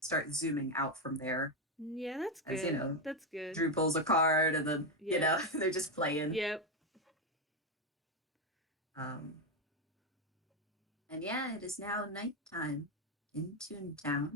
start zooming out from there. Yeah, that's As good. That's good. Drew pulls a card, and then Yep. they're just playing. Yep. Um, and yeah, it is now nighttime in Toontown,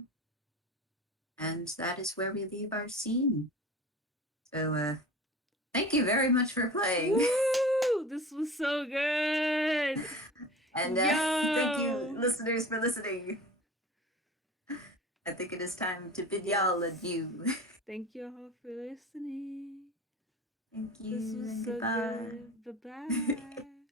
and that is where we leave our scene. So, thank you very much for playing. Woo! This was so good. And thank you, Yo. listeners, for listening. I think it is time to bid Yes. y'all adieu. Thank you all for listening. Thank you This was and so goodbye. good. Bye bye.